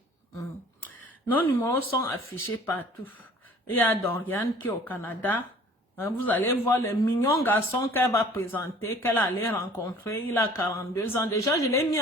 Nos numéros sont affichés partout. Il y a Dorian qui est au Canada. Vous allez voir le mignon garçon qu'elle va présenter, qu'elle allait rencontrer. Il a 42 ans. Déjà, je l'ai mis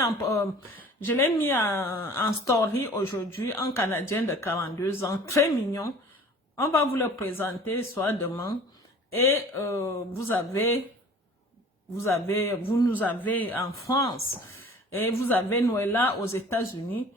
en story aujourd'hui, un Canadien de 42 ans, très mignon. On va vous le présenter soit demain. Et vous nous avez en France. Et vous avez Noëlla aux États-Unis.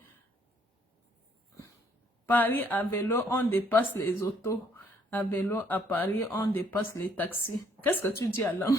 Paris à vélo, on dépasse les autos. À vélo, à Paris, on dépasse les taxis. Qu'est-ce que tu dis, Alain?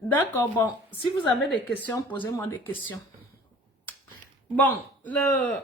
D'accord, bon. Si vous avez des questions, posez-moi des questions. Bon, ce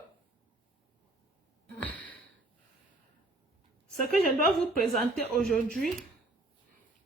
que je dois vous présenter aujourd'hui,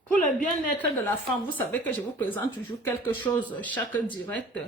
pour le bien-être de la femme, vous savez que je vous présente toujours quelque chose chaque direct.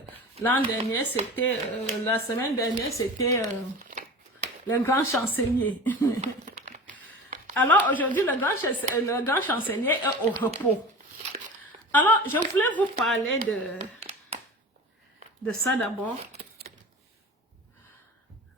L'an dernier, c'était, la semaine dernière, c'était le grand chancelier. Alors aujourd'hui, le grand chancelier est au repos. Alors, je voulais vous parler de ça d'abord.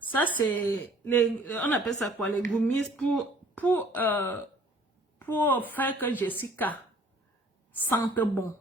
Ça, c'est, on appelle ça quoi? Les gummies pour faire que Jessica sente bon.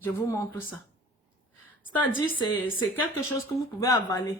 Je vous montre ça. C'est-à-dire, c'est quelque chose que vous pouvez avaler.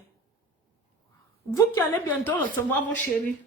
Vous qui allez bientôt recevoir vos chéris.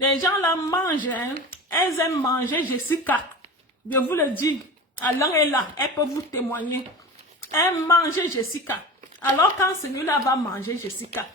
Les gens là mangent, hein? Elles aiment manger Jessica. Je vous le dis. Alain est là, elle peut vous témoigner. Elle mange Jessica. Alors quand celui-là va manger Jessica,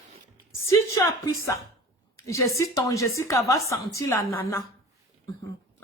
si tu as pris ça, ton Jessica va sentir la nana.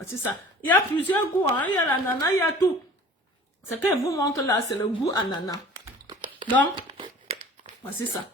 C'est ça. Il y a plusieurs goûts, hein? Il y a la nana, il y a tout. Ce qu'elle vous montre là, c'est le goût ananas. Donc, voici ça.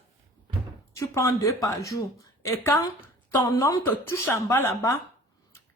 Tu prends 2 par jour. Et quand ton homme te touche en bas là-bas,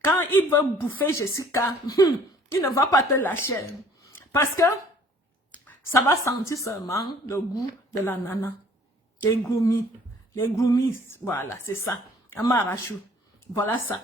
quand il veut bouffer Jessica, il ne va pas te lâcher. Parce que ça va sentir seulement le goût de la nana. Les groumis. Les groumis. Voilà, c'est ça. Amarachou. Voilà ça.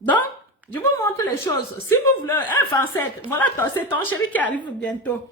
Donc, je vous montre les choses. Si vous voulez un fancette, voilà, c'est ton chéri qui arrive bientôt.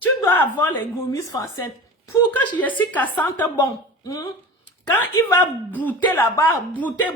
Tu dois avoir les groumis facettes pour que Jessica sente bon. Quand il va bouter là-bas, bouter,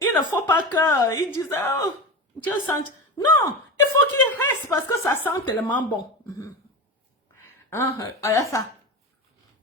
il ne faut pas qu'il dise, oh, Dieu sente. Non, il faut qu'il reste parce que ça sent tellement bon. Regarde ça.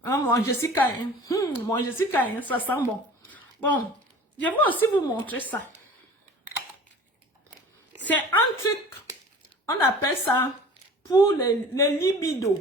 Mon Jessica, ça sent bon. Bon, je vais aussi vous montrer ça. C'est un truc, on appelle ça pour le libido.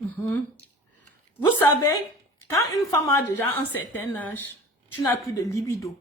Vous savez, quand une femme a déjà un certain âge, tu n'as plus de libido.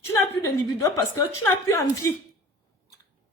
Tu n'as plus de libido parce que tu n'as plus envie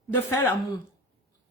de faire l'amour.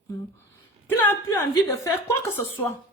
Tu n'as plus envie de faire quoi que ce soit.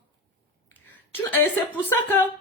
Et c'est pour ça que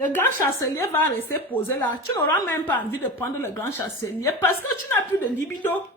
le grand chancelier va rester posé là. Tu n'auras même pas envie de prendre le grand chancelier parce que tu n'as plus de libido.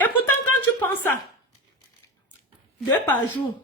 Et pourtant, quand tu prends ça, 2 par jour,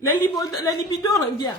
le libido revient.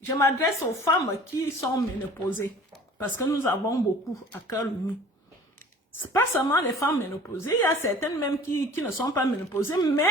Je m'adresse aux femmes qui sont ménopausées. Parce que nous avons beaucoup à Cœur Uni. Ce n'est pas seulement les femmes ménopausées. Il y a certaines même qui ne sont pas ménopausées, mais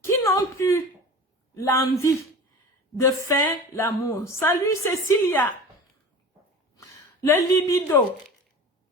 qui n'ont plus l'envie de faire l'amour. Salut Cécilia. Le libido,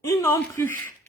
ils n'ont plus.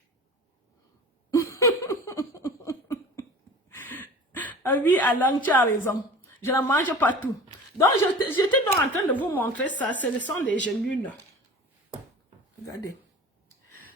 Ah oui, Alan, tu as raison. Je ne mange pas tout. Donc, j'étais donc en train de vous montrer ça. Ce sont les gélules. Regardez.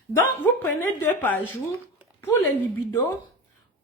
Donc, vous prenez 2 par jour pour les libidos,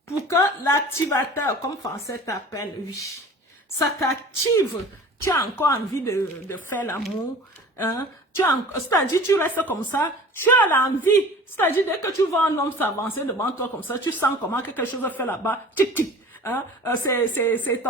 pour que l'activateur, comme français t'appelle, oui, ça t'active. Tu as encore envie de faire l'amour. Hein? C'est-à-dire, tu restes comme ça, tu as l'envie. C'est-à-dire, dès que tu vois un homme s'avancer devant toi comme ça, tu sens comment quelque chose fait là-bas. Tic, tic. Hein? C'est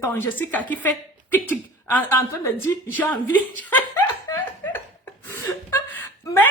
ton Jessica qui fait tic, tic, en train de dire, j'ai envie. Mais,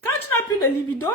quand tu n'as plus de libido,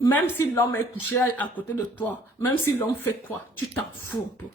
même si l'homme est couché à côté de toi, même si l'homme fait quoi, tu t'en fous un peu.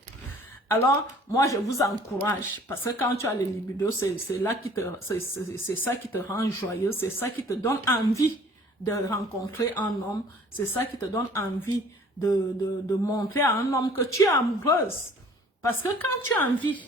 Alors, moi, je vous encourage, parce que quand tu as le libido, c'est ça qui te rend joyeux, c'est ça qui te donne envie de rencontrer un homme, c'est ça qui te donne envie de montrer à un homme que tu es amoureuse. Parce que quand tu as envie,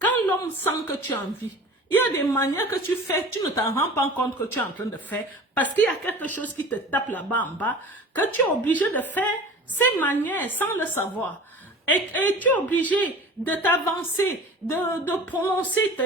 quand l'homme sent que tu as envie, il y a des manières que tu fais, tu ne t'en rends pas compte que tu es en train de faire, parce qu'il y a quelque chose qui te tape là-bas en bas, que tu es obligé de faire ces manières sans le savoir. Et tu es obligé de t'avancer, de prononcer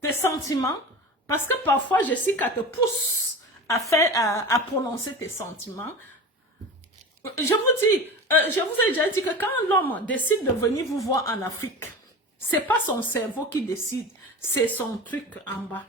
tes sentiments, parce que parfois, Jessica te pousse à prononcer tes sentiments. Je vous dis, je vous ai déjà dit que quand l'homme décide de venir vous voir en Afrique, c'est pas son cerveau qui décide, c'est son truc en bas.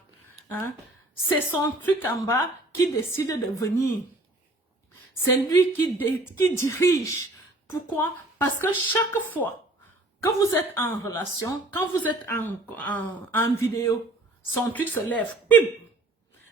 Hein? C'est son truc en bas qui décide de venir. C'est lui qui dirige. Pourquoi? Parce que chaque fois que vous êtes en relation, quand vous êtes en vidéo, son truc se lève. Pip!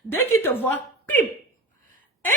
Dès qu'il te voit, pip! Et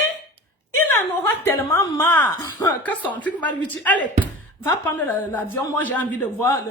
il en aura tellement marre que son truc va lui dire, allez, va prendre l'avion. Moi, j'ai envie de voir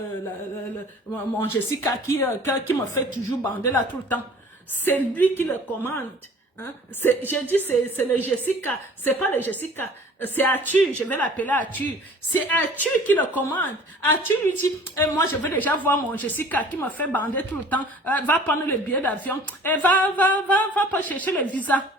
mon Jessica qui me fait toujours bander là tout le temps. C'est lui qui le commande. Hein? Je dis, c'est le Jessica. C'est pas le Jessica. C'est Arthur. Je vais l'appeler Arthur. C'est Arthur qui le commande. Arthur lui dit, moi, je veux déjà voir mon Jessica qui me fait bander tout le temps. Va prendre le billet d'avion. Et va pas chercher le visa.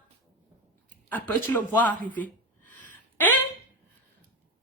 Après, tu le vois arriver. Et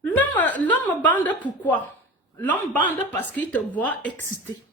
l'homme bande pourquoi? L'homme bande parce qu'il te voit excité.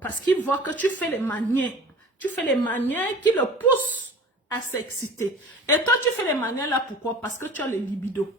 Parce qu'il voit que tu fais les manières. Tu fais les manières qui le poussent à s'exciter. Et toi, tu fais les manières là, pourquoi? Parce que tu as le libido.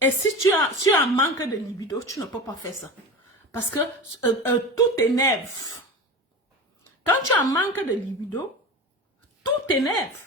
Et si tu as un manque de libido, tu ne peux pas faire ça. Parce que tout t'énerve. Quand tu as un manque de libido, tout t'énerve.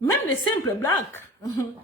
Même les simples blagues,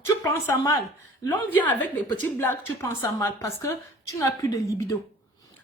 tu prends ça mal. L'homme vient avec des petites blagues, tu prends ça mal parce que tu n'as plus de libido.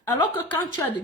Alors que quand tu as le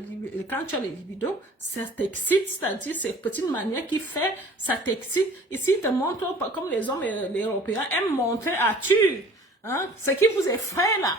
libido, ça t'excite, c'est-à-dire ces petites manières qu'il fait, ça t'excite. Ici, il te montre, comme les hommes les Européens aiment montrer Arthur, hein, ce qui vous effraie là.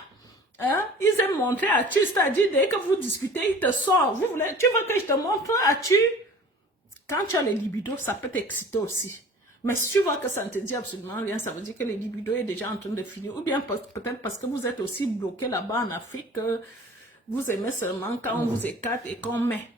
Hein? Ils aiment montrer Arthur, c'est-à-dire dès que vous discutez, il te sort. Tu veux que je te montre Arthur? Quand tu as le libido, ça peut t'exciter aussi. Mais si tu vois que ça ne te dit absolument rien, ça veut dire que le libido est déjà en train de finir. Ou bien peut-être parce que vous êtes aussi bloqué là-bas en Afrique, vous aimez seulement quand on vous écarte et qu'on met.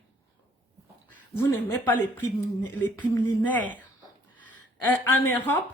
Vous n'aimez pas les préliminaires. En Europe,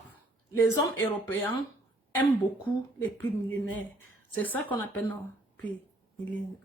les hommes européens aiment beaucoup les préliminaires. C'est ça qu'on appelle non, préliminaires.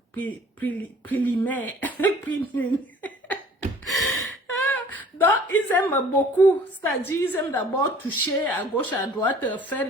Donc, ils aiment beaucoup, c'est-à-dire, ils aiment d'abord toucher à gauche, à droite, faire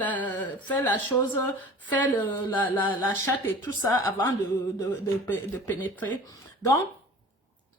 la chose, faire la chatte et tout ça avant de pénétrer. Donc,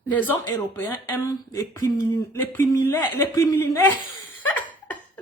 les hommes européens aiment les préliminaires.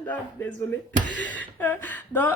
Non, désolé. Donc,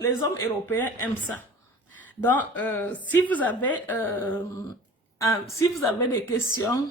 les hommes européens aiment ça. Donc, si vous avez des questions,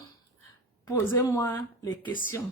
posez-moi les questions.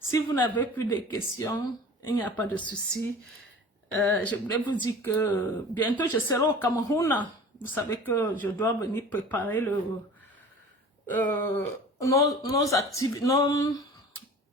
Si vous n'avez plus de questions, il n'y a pas de souci. Je voulais vous dire que bientôt je serai au Cameroun. Vous savez que je dois venir préparer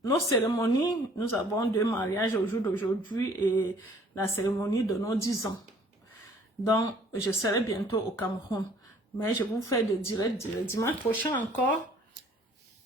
nos cérémonies. Nous avons 2 mariages au jour d'aujourd'hui et la cérémonie de nos 10 ans. Donc, je serai bientôt au Cameroun. Mais je vous fais de direct dimanche prochain encore.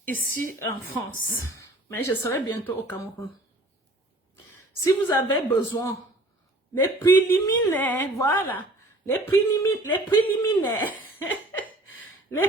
Ici en France, mais je serai bientôt au Cameroun. Si vous avez besoin Les préliminaires, voilà. Les préliminaires. Les préliminaires. Les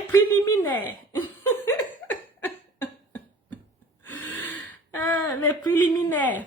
préliminaires.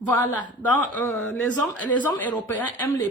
Voilà. Donc, les hommes européens aiment les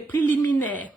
préliminaires.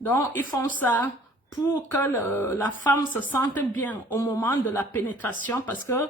Donc, ils font ça pour que la femme se sente bien au moment de la pénétration, parce que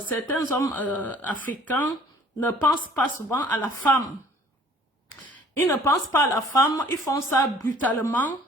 certains hommes africains ne pensent pas souvent à la femme. Ils ne pensent pas à la femme, ils font ça brutalement.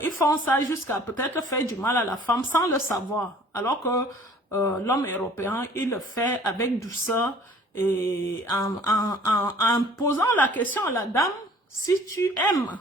Ils font ça jusqu'à peut-être faire du mal à la femme sans le savoir. Alors que l'homme européen, il le fait avec douceur et en posant la question à la dame, si tu aimes.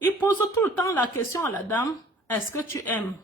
Il pose tout le temps la question à la dame, est-ce que tu aimes?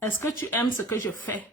Est-ce que tu aimes ce que je fais?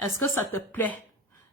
Est-ce que ça te plaît?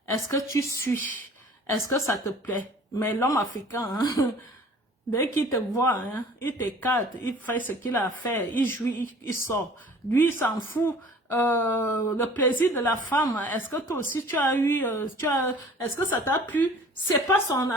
Est-ce que tu suis? Est-ce que ça te plaît? Mais l'homme africain, hein, dès qu'il te voit, hein, il t'écarte, il fait ce qu'il a à faire, il jouit, il sort. Lui, il s'en fout. Le plaisir de la femme, est-ce que toi aussi tu as eu, est-ce que ça t'a plu? C'est pas son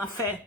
affaire.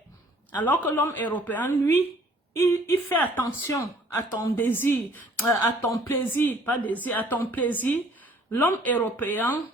Alors que l'homme européen, lui, il fait attention à ton désir, à ton plaisir, pas désir, à ton plaisir. L'homme européen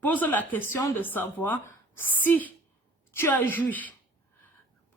pose la question de savoir si tu as joui.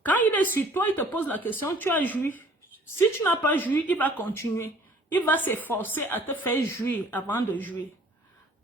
Quand il est sur toi, il te pose la question, tu as joui. Si tu n'as pas joui, il va continuer. Il va s'efforcer à te faire jouir avant de jouir.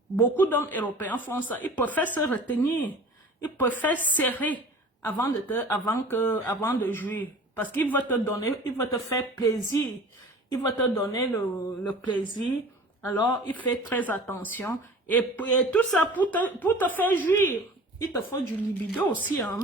Beaucoup d'hommes européens font ça. Ils préfèrent se retenir. Ils préfèrent serrer avant de jouir. Parce qu'il veut te donner, il veut te faire plaisir. Il veut te donner le plaisir. Alors, il fait très attention. Et tout ça pour te faire jouir. Il te faut du libido aussi, hein.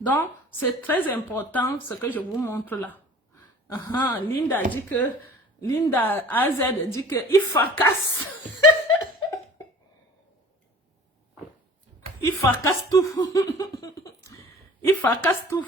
Donc, c'est très important ce que je vous montre là. Linda AZ dit que il fracasse. Il fracasse tout. Il fracasse tout.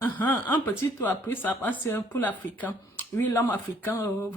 Un petit tour après, ça passe pour l'Africain. Oui, l'homme africain,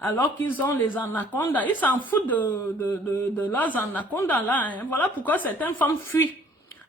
alors qu'ils ont les anacondas, ils s'en foutent de leurs anacondas là. Hein. Voilà pourquoi certaines femmes fuient.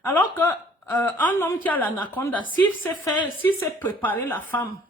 Alors que un homme qui a l'anaconda, s'il sait préparer la femme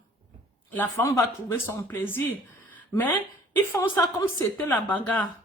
va trouver son plaisir. Mais ils font ça comme si c'était la bagarre.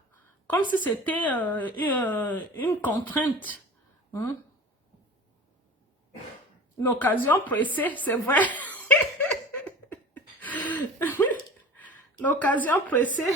Comme si c'était une contrainte. Hein? L'occasion pressée, c'est vrai. L'occasion pressée.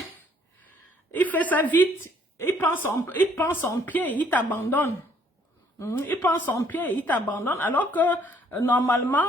Il fait ça vite. Il prend son pied et il t'abandonne. Il prend son pied et il t'abandonne. Alors que normalement,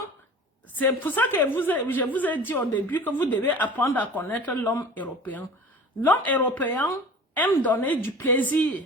c'est pour ça que je vous ai dit au début que vous devez apprendre à connaître l'homme européen. L'homme européen aime donner du plaisir.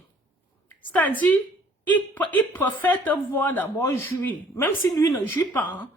C'est-à-dire, il préfère te voir d'abord jouir, même si lui ne jouit pas. Hein.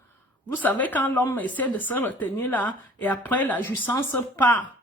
Vous savez, quand l'homme essaie de se retenir là, et après la jouissance part.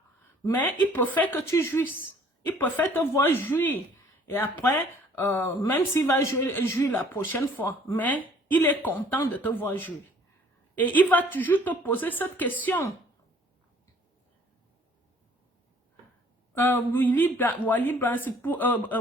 Mais il préfère que tu jouisses. Il préfère te voir jouir. Et après, même s'il va jouir la prochaine fois, mais il est content de te voir jouir. Et il va toujours te poser cette question. Wally Brancy,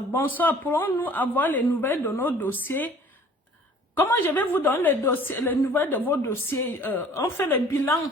bonsoir, pourrons-nous avoir les nouvelles de nos dossiers? Comment je vais vous donner les nouvelles de vos dossiers? On fait le bilan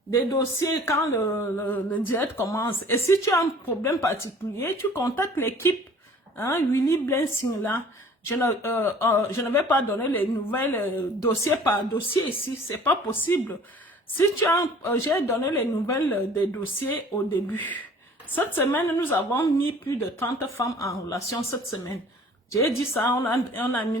des dossiers quand le direct commence. Et si tu as un problème particulier, tu contactes l'équipe, hein, Willy Blensing là. Je ne vais pas donner les nouvelles dossier par dossier ici, c'est pas possible. Si tu as, j'ai donné les nouvelles des dossiers au début. Cette semaine, nous avons mis plus de 30 femmes en relation cette semaine. J'ai dit ça, on a mis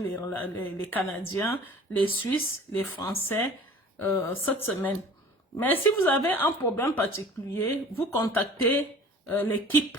les Canadiens, les Suisses, les Français cette semaine. Mais si vous avez un problème particulier, vous contactez l'équipe.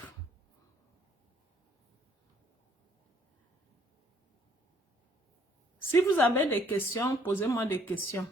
Si vous avez des questions, posez-moi des questions.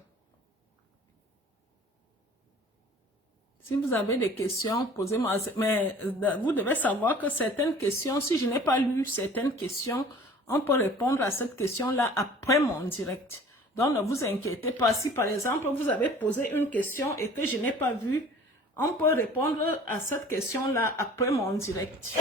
Si vous avez des questions, posez-moi. Mais vous devez savoir que certaines questions, si je n'ai pas lu certaines questions, on peut répondre à cette question-là après mon direct. Donc, ne vous inquiétez pas. Si, par exemple, vous avez posé une question et que je n'ai pas vu, on peut répondre à cette question-là après mon direct.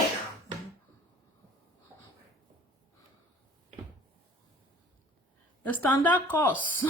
Le standard Corse.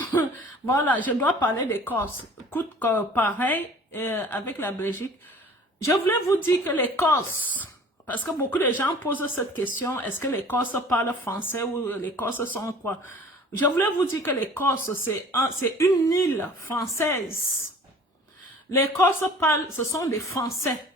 Voilà, je dois parler des Corses. Coûte pareil avec la Belgique. Je voulais vous dire que les Corses, parce que beaucoup de gens posent cette question, est-ce que les Corses parlent français ou les Corses sont quoi? Je voulais vous dire que les Corses, c'est une île française. Les Corses parlent, ce sont des Français.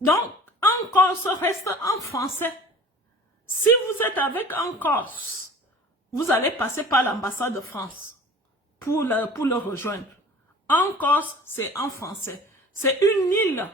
Donc, en Corse reste en français. Si vous êtes avec un Corse, vous allez passer par l'ambassade de France pour le rejoindre. En Corse, c'est en français. C'est une île.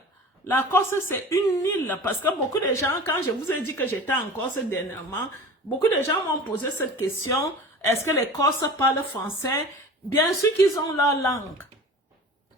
La Corse, c'est une île. Parce que beaucoup de gens, quand je vous ai dit que j'étais en Corse dernièrement, beaucoup de gens m'ont posé cette question. Est-ce que les Corses parlent français? Bien sûr qu'ils ont leur langue.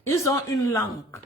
Ils ont une langue.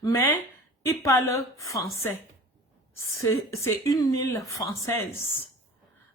Mais ils parlent français. C'est une île française.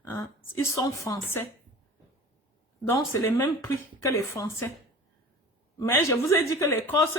Hein? Ils sont français. Donc, c'est les mêmes prix que les Français. Mais je vous ai dit que les Corses,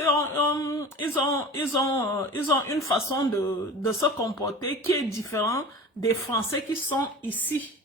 ils ont une façon de se comporter qui est différente des Français qui sont ici.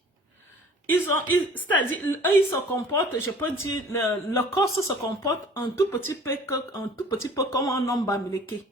C'est-à-dire, eux, ils se comportent, je peux dire, le Corse se comporte un tout petit peu comme un homme bamileke.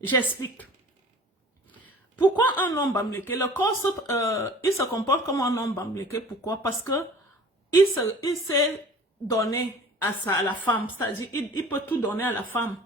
J'explique. Pourquoi un homme bamileke? Le Corse, il se comporte comme un homme bamileke. Pourquoi? Parce que il s'est donné à la femme, c'est-à-dire il peut tout donner à la femme.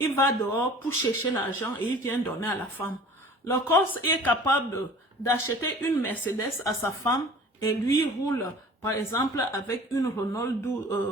Il va dehors pour chercher l'argent et il vient donner à la femme. Le Corse est capable d'acheter une Mercedes à sa femme et lui roule, par exemple, avec une Renault,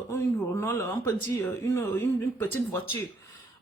on peut dire une petite voiture.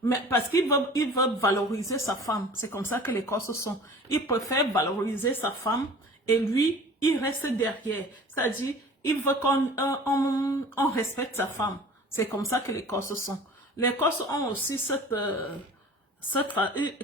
Mais parce qu'il veut valoriser sa femme. C'est comme ça que les Corses sont. Il préfère valoriser sa femme et lui, il reste derrière. C'est-à-dire, il veut qu'on respecte sa femme. C'est comme ça que les Corses sont. Les Corses ont aussi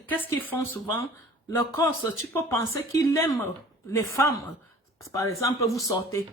qu'est-ce qu'ils font souvent? Le Corse, tu peux penser qu'il aime les femmes. Par exemple, vous sortez.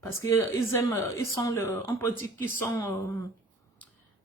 Parce qu'ils aiment, on peut dire qu'ils sont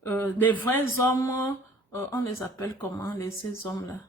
des vrais hommes. On les appelle comment, ces hommes-là?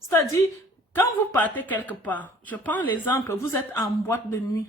C'est-à-dire, quand vous partez quelque part, je prends l'exemple, vous êtes en boîte de nuit.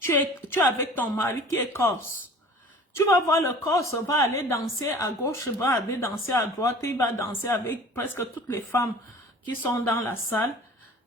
Tu es avec ton mari qui est Corse. Tu vas voir le Corse, va aller danser à gauche, va aller danser à droite, il va danser avec presque toutes les femmes qui sont dans la salle.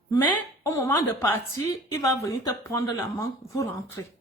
Mais au moment de partir, il va venir te prendre la main, vous rentrez.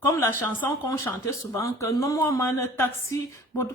Comme la chanson qu'on chantait souvent, que non moi man taxi, donc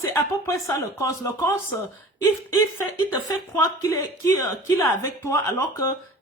c'est à peu près ça le Corse. Le Corse, il te fait croire qu'il est avec toi alors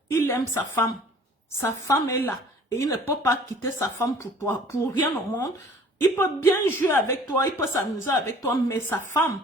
qu'il aime sa femme. Sa femme est là et il ne peut pas quitter sa femme pour toi, pour rien au monde. Il peut bien jouer avec toi, il peut s'amuser avec toi, mais sa femme,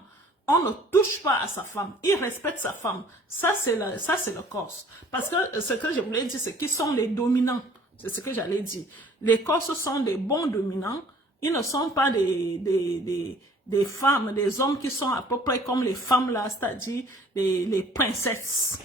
on ne touche pas à sa femme. Il respecte sa femme. Ça, c'est le Corse. Parce que ce que je voulais dire, c'est qu'ils sont les dominants. C'est ce que j'allais dire. Les Corses sont des bons dominants. Ils ne sont pas des femmes, des hommes qui sont à peu près comme les femmes là, c'est-à-dire les princesses.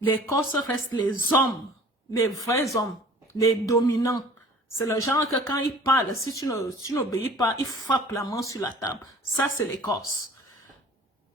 Les Corses restent les hommes, les vrais hommes, les dominants. C'est le genre que quand ils parlent, si tu n'obéis pas, ils frappent la main sur la table. Ça, c'est les Corses.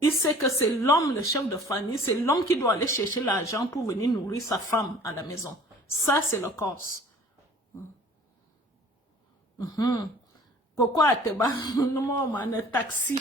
Il sait que c'est l'homme, le chef de famille, c'est l'homme qui doit aller chercher l'argent pour venir nourrir sa femme à la maison. Ça, c'est le Corse. Pourquoi te bats? Non, moi, on taxi.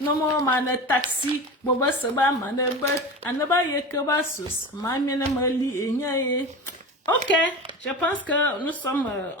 Non, moi, on taxi. Boba seba, maneba, anaba yekeba sus. Mamie mali, ok, je pense que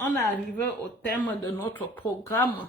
on est arrivé au thème de notre programme.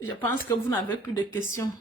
Je pense que vous n'avez plus de questions.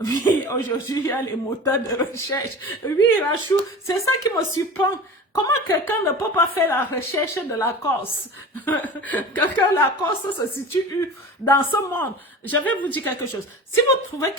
Oui, aujourd'hui, il y a les moteurs de recherche. Oui, Rachou, c'est ça qui me surprend. Comment quelqu'un ne peut pas faire la recherche de la Corse? Que la Corse se situe dans ce monde. Je vais vous dire quelque chose. Si vous trouvez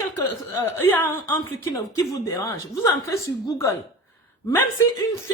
il y a un truc qui vous dérange, vous entrez sur Google. Même si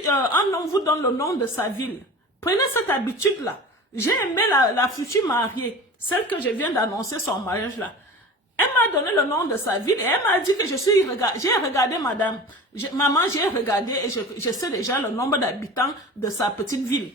un homme vous donne le nom de sa ville, prenez cette habitude-là. J'ai aimé la future mariée, celle que je viens d'annoncer son mariage là. Elle m'a donné le nom de sa ville et elle m'a dit que j'ai regardé madame. Maman, j'ai regardé et je sais déjà le nombre d'habitants de sa petite ville.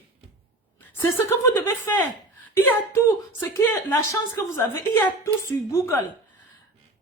C'est ce que vous devez faire. Il y a tout. Ce qui est la chance que vous avez, il y a tout sur Google.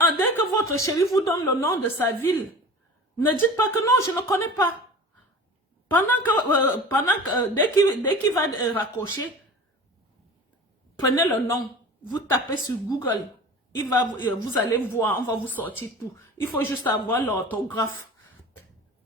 Dès que votre chéri vous donne le nom de sa ville, ne dites pas que non, je ne connais pas. Dès qu'il va raccrocher, prenez le nom, vous tapez sur Google, vous allez voir, on va vous sortir tout. Il faut juste avoir l'orthographe.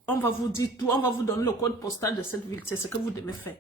On va vous dire tout, on va vous donner le code postal de cette ville, c'est ce que vous devez faire.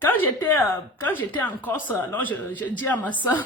Quand j'étais en Corse, alors je dis à ma soeur,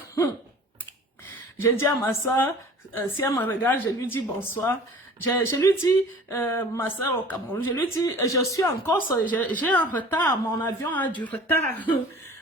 si elle me regarde, je lui dis bonsoir. Je lui dis, ma soeur au Cameroun, je lui dis, je suis en Corse, j'ai un retard, mon avion a du retard.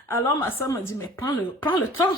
Alors ma soeur me dit, mais prends le temps.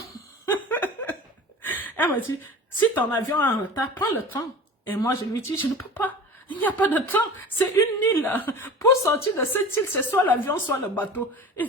Elle me dit, si ton avion a un retard, prends le temps. Et moi, je lui dis, je ne peux pas. Il n'y a pas de temps. C'est une île. Pour sortir de cette île, c'est soit l'avion, soit le bateau. Elle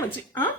me dit, hein?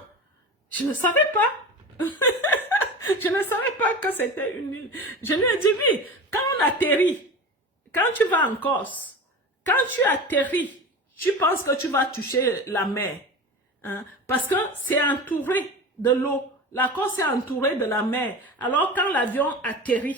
Je ne savais pas. Je ne savais pas que c'était une île. Je lui ai dit, oui, quand on atterrit, quand tu vas en Corse, quand tu atterris, tu penses que tu vas toucher la mer. Hein? Parce que c'est entouré de l'eau. La Corse est entourée de la mer. Alors, quand l'avion atterrit,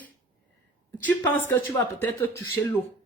tu penses que tu vas peut-être toucher l'eau.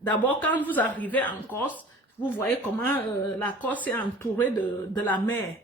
D'abord, quand vous arrivez en Corse, vous voyez comment la Corse est entourée de la mer.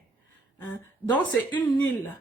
Hein? Donc, c'est une île.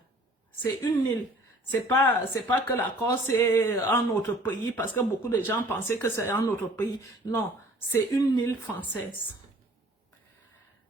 C'est une île. C'est pas que la Corse est un autre pays, parce que beaucoup de gens pensaient que c'est un autre pays. Non, c'est une île française.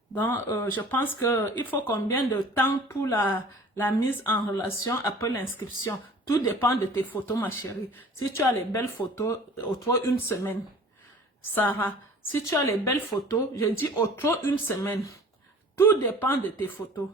Donc, je pense qu'il faut combien de temps pour la mise en relation après l'inscription? Tout dépend de tes photos, ma chérie. Si tu as les belles photos, autour d'une semaine. Sarah, si tu as les belles photos, je dis autour d'une semaine. Tout dépend de tes photos.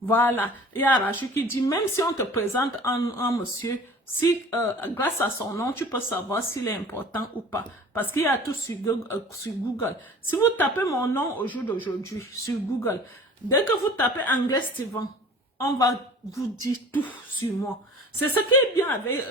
Voilà. Il y a Rachou qui dit, même si on te présente un monsieur, si grâce à son nom, tu peux savoir s'il est important ou pas. Parce qu'il y a tout sur Google. Si vous tapez mon nom au jour d'aujourd'hui sur Google, dès que vous tapez Anglais Steven, on va vous dire tout sur moi. C'est ce qui est bien avec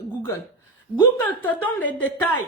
Google. Google te donne les détails.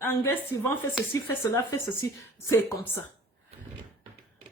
Anglais Steven fait ceci, fait cela, fait ceci. C'est comme ça.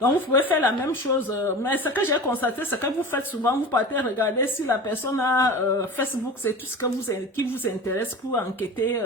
Donc, vous pouvez faire la même chose. Mais ce que j'ai constaté, c'est que vous faites souvent, vous partez regarder si la personne a Facebook, c'est tout ce que qui vous intéresse pour enquêter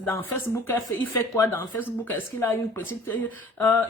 dans Facebook. Il fait quoi dans Facebook? Est-ce qu'il a une petite,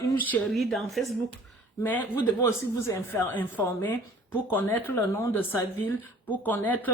une chérie dans Facebook? Mais vous devez aussi vous informer pour connaître le nom de sa ville, pour connaître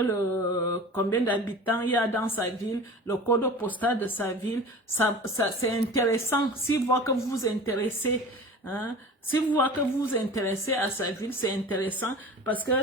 combien d'habitants il y a dans sa ville, le code postal de sa ville. C'est intéressant. Si vous voyez que vous vous intéressez, hein, si vous voyez que vous vous intéressez à sa ville, c'est intéressant parce que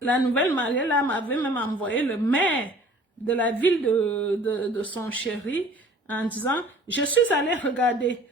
la nouvelle mariée là m'avait même envoyé le maire de la ville de son chéri en disant « Je suis allée regarder ».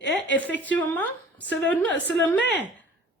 Et effectivement, c'est le maire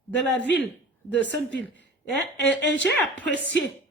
de la ville, de cette ville. Et j'ai apprécié.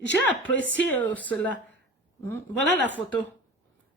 J'ai apprécié cela. Voilà la photo.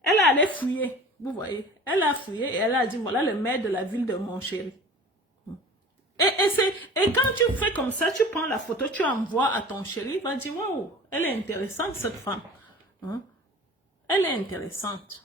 Elle allait fouiller. Vous voyez, elle a fouillé et elle a dit, voilà le maire de la ville de mon chéri. Et quand tu fais comme ça, tu prends la photo, tu envoies à ton chéri, il va dire, waouh, elle est intéressante cette femme. Elle est intéressante.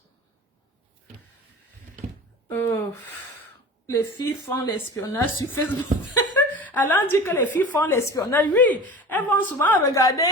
Les filles font l'espionnage sur Facebook. Alors on dit que les filles font l'espionnage. Oui, elles vont souvent regarder,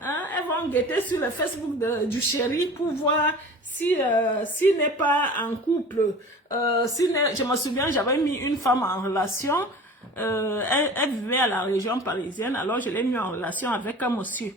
hein, elles vont guetter sur le Facebook du chéri pour voir s'il n'est pas en couple. Je me souviens, j'avais mis une femme en relation. Elle vivait à la région parisienne, alors je l'ai mis en relation avec un monsieur.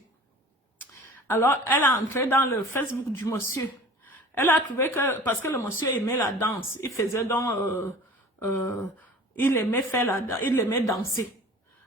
Alors, elle a entré dans le Facebook du monsieur. Elle a trouvé que, parce que le monsieur aimait la danse, il faisait donc... il aimait faire il aimait danser.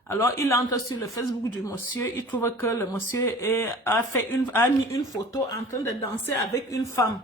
Alors, il entre sur le Facebook du monsieur, il trouve que le monsieur a mis une photo en train de danser avec une femme.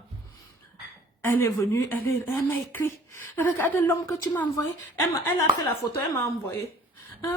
Elle est venue, elle m'a écrit, regarde l'homme que tu m'as envoyé. Elle a fait la photo, elle m'a envoyé.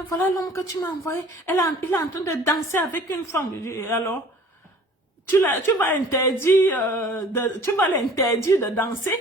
Voilà l'homme que tu m'as envoyé. Il est en train de danser avec une femme. Et alors, tu vas l'interdire de danser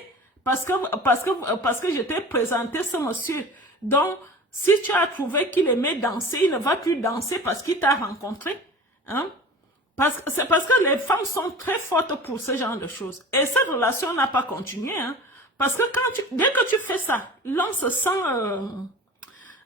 parce que je t'ai présenté ce monsieur. Donc, si tu as trouvé qu'il aimait danser, il ne va plus danser parce qu'il t'a rencontré. Hein? C'est parce que les femmes sont très fortes pour ce genre de choses. Et cette relation n'a pas continué. Hein? Parce que dès que tu fais ça, l'homme se sent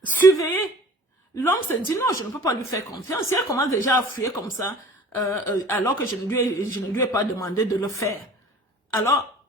surveillé. L'homme se dit non, je ne peux pas lui faire confiance. Si elle commence déjà à fuir comme ça, alors que je ne lui ai pas demandé de le faire. Alors,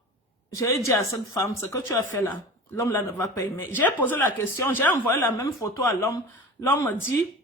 j'ai dit à cette femme, ce que tu as fait là, l'homme là ne va pas aimer. J'ai posé la question, j'ai envoyé la même photo à l'homme. L'homme me dit,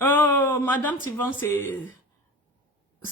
Madame Tivan,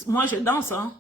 moi je danse, hein.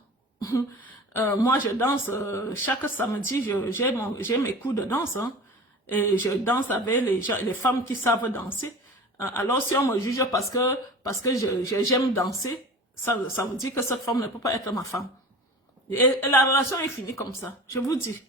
Moi je danse, chaque samedi, j'ai mes cours de danse, hein. Et je danse avec les femmes qui savent danser. Alors si on me juge parce que j'aime danser, ça veut dire que cette femme ne peut pas être ma femme. Et la relation est finie comme ça, je vous dis.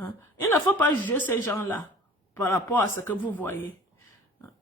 Il ne faut pas juger ces gens-là par rapport à ce que vous voyez.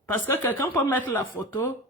Parce que quelqu'un peut mettre la photo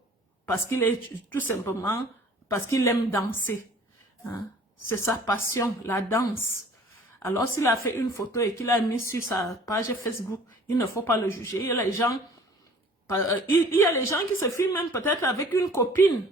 parce qu'il est tout simplement, parce qu'il aime danser. C'est sa passion, la danse. Alors s'il a fait une photo et qu'il a mis sur sa page Facebook, il ne faut pas le juger. Il y a les gens qui se filment même peut-être avec une copine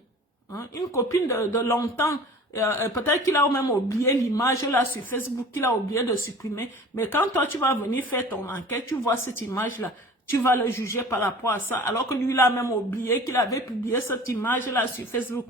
de longtemps. Peut-être qu'il a même oublié l'image là sur Facebook, qu'il a oublié de supprimer. Mais quand toi, tu vas venir faire ton enquête, tu vois cette image-là, tu vas le juger par rapport à ça. Alors que lui, il a même oublié qu'il avait publié cette image-là sur Facebook.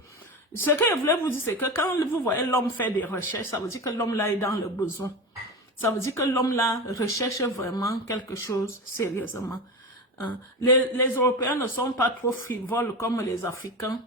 Ce que je voulais vous dire, c'est que quand vous voyez l'homme faire des recherches, ça veut dire que l'homme là est dans le besoin. Ça veut dire que l'homme là recherche vraiment quelque chose sérieusement. Les Européens ne sont pas trop frivoles comme les Africains.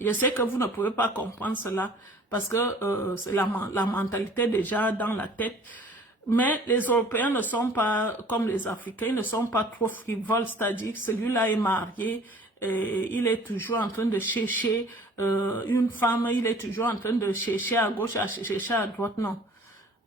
Je sais que vous ne pouvez pas comprendre cela parce que c'est la mentalité déjà dans la tête. Mais les Européens ne sont pas comme les Africains, ils ne sont pas trop frivoles, c'est-à-dire que celui-là est marié et il est toujours en train de chercher une femme, il est toujours en train de chercher à gauche, à chercher à droite, non.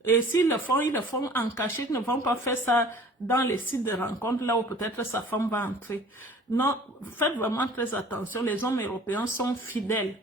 Et s'ils le font, ils le font en cachette, ils ne vont pas faire ça dans les sites de rencontres, là où peut-être sa femme va entrer. Non, faites vraiment très attention, les hommes européens sont fidèles.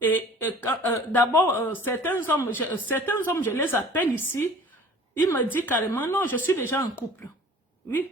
Et d'abord, certains hommes, je les appelle ici, ils me disent carrément, non, je suis déjà en couple. Oui.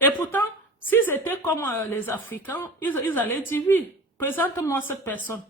Et pourtant, s'ils étaient comme les Africains, ils allaient dire, oui, présente-moi cette personne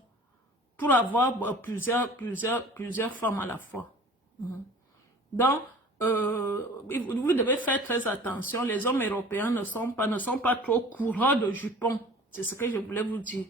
pour avoir plusieurs femmes à la fois. Donc, vous devez faire très attention. Les hommes européens ne sont pas trop coureurs de jupons. C'est ce que je voulais vous dire.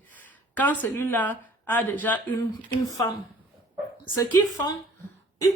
Quand celui-là a déjà une femme, ce qu'ils font,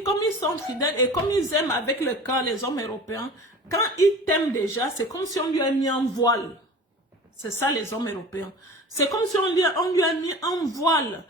comme ils sont fidèles et comme ils aiment avec le cœur les hommes européens, quand ils t'aiment déjà, c'est comme si on lui a mis un voile. C'est ça les hommes européens. C'est comme si on lui a mis un voile.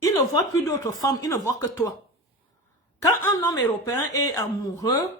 Il ne voit plus d'autres femmes, il ne voit que toi. Quand un homme européen est amoureux,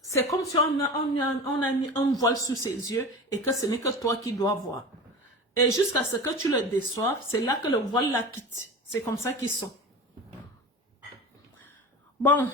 c'est comme si on a mis un voile sur ses yeux et que ce n'est que toi qui dois voir. Et jusqu'à ce que tu le déçoives, c'est là que le voile la quitte. C'est comme ça qu'ils sont. Bon,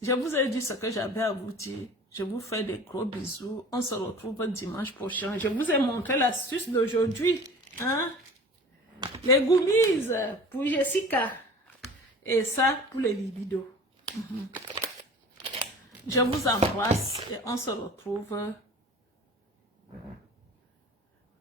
je vous ai dit ce que j'avais à vous dire. Je vous fais des gros bisous. On se retrouve dimanche prochain. Je vous ai montré l'astuce d'aujourd'hui. Hein? Les gummies pour Jessica. Et ça pour les libidos. Je vous embrasse et on se retrouve.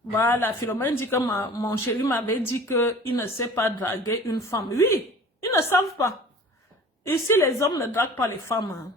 Voilà, Philomène dit que mon chéri m'avait dit qu'il ne sait pas draguer une femme. Oui, ils ne savent pas. Ici, les hommes ne draguent pas les femmes. Hein.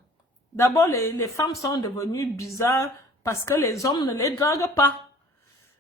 D'abord, les femmes sont devenues bizarres parce que les hommes ne les draguent pas.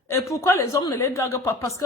Et pourquoi les hommes ne les draguent pas? Parce que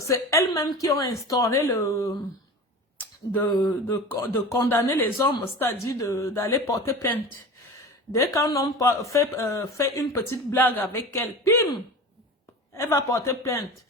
c'est elles-mêmes qui ont instauré de condamner les hommes, c'est-à-dire d'aller porter plainte. Dès qu'un homme fait une petite blague avec elle, pim, elle va porter plainte.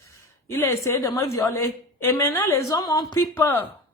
Il a essayé de me violer. Et maintenant, les hommes ont pris peur.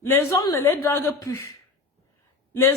Les hommes ne les draguent plus. Et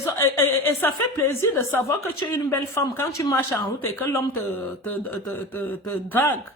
ça fait plaisir de savoir que tu es une belle femme quand tu marches en route et que l'homme te drague.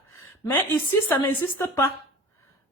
Mais ici, ça n'existe pas.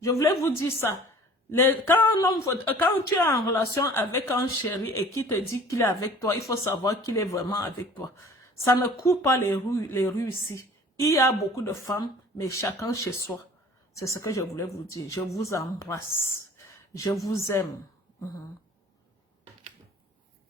Je voulais vous dire ça. Quand tu es en relation avec un chéri et qui te dit qu'il est avec toi, il faut savoir qu'il est vraiment avec toi. Ça ne court pas les rues ici. Il y a beaucoup de femmes, mais chacun chez soi. C'est ce que je voulais vous dire. Je vous embrasse. Je vous aime.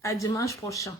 À dimanche prochain.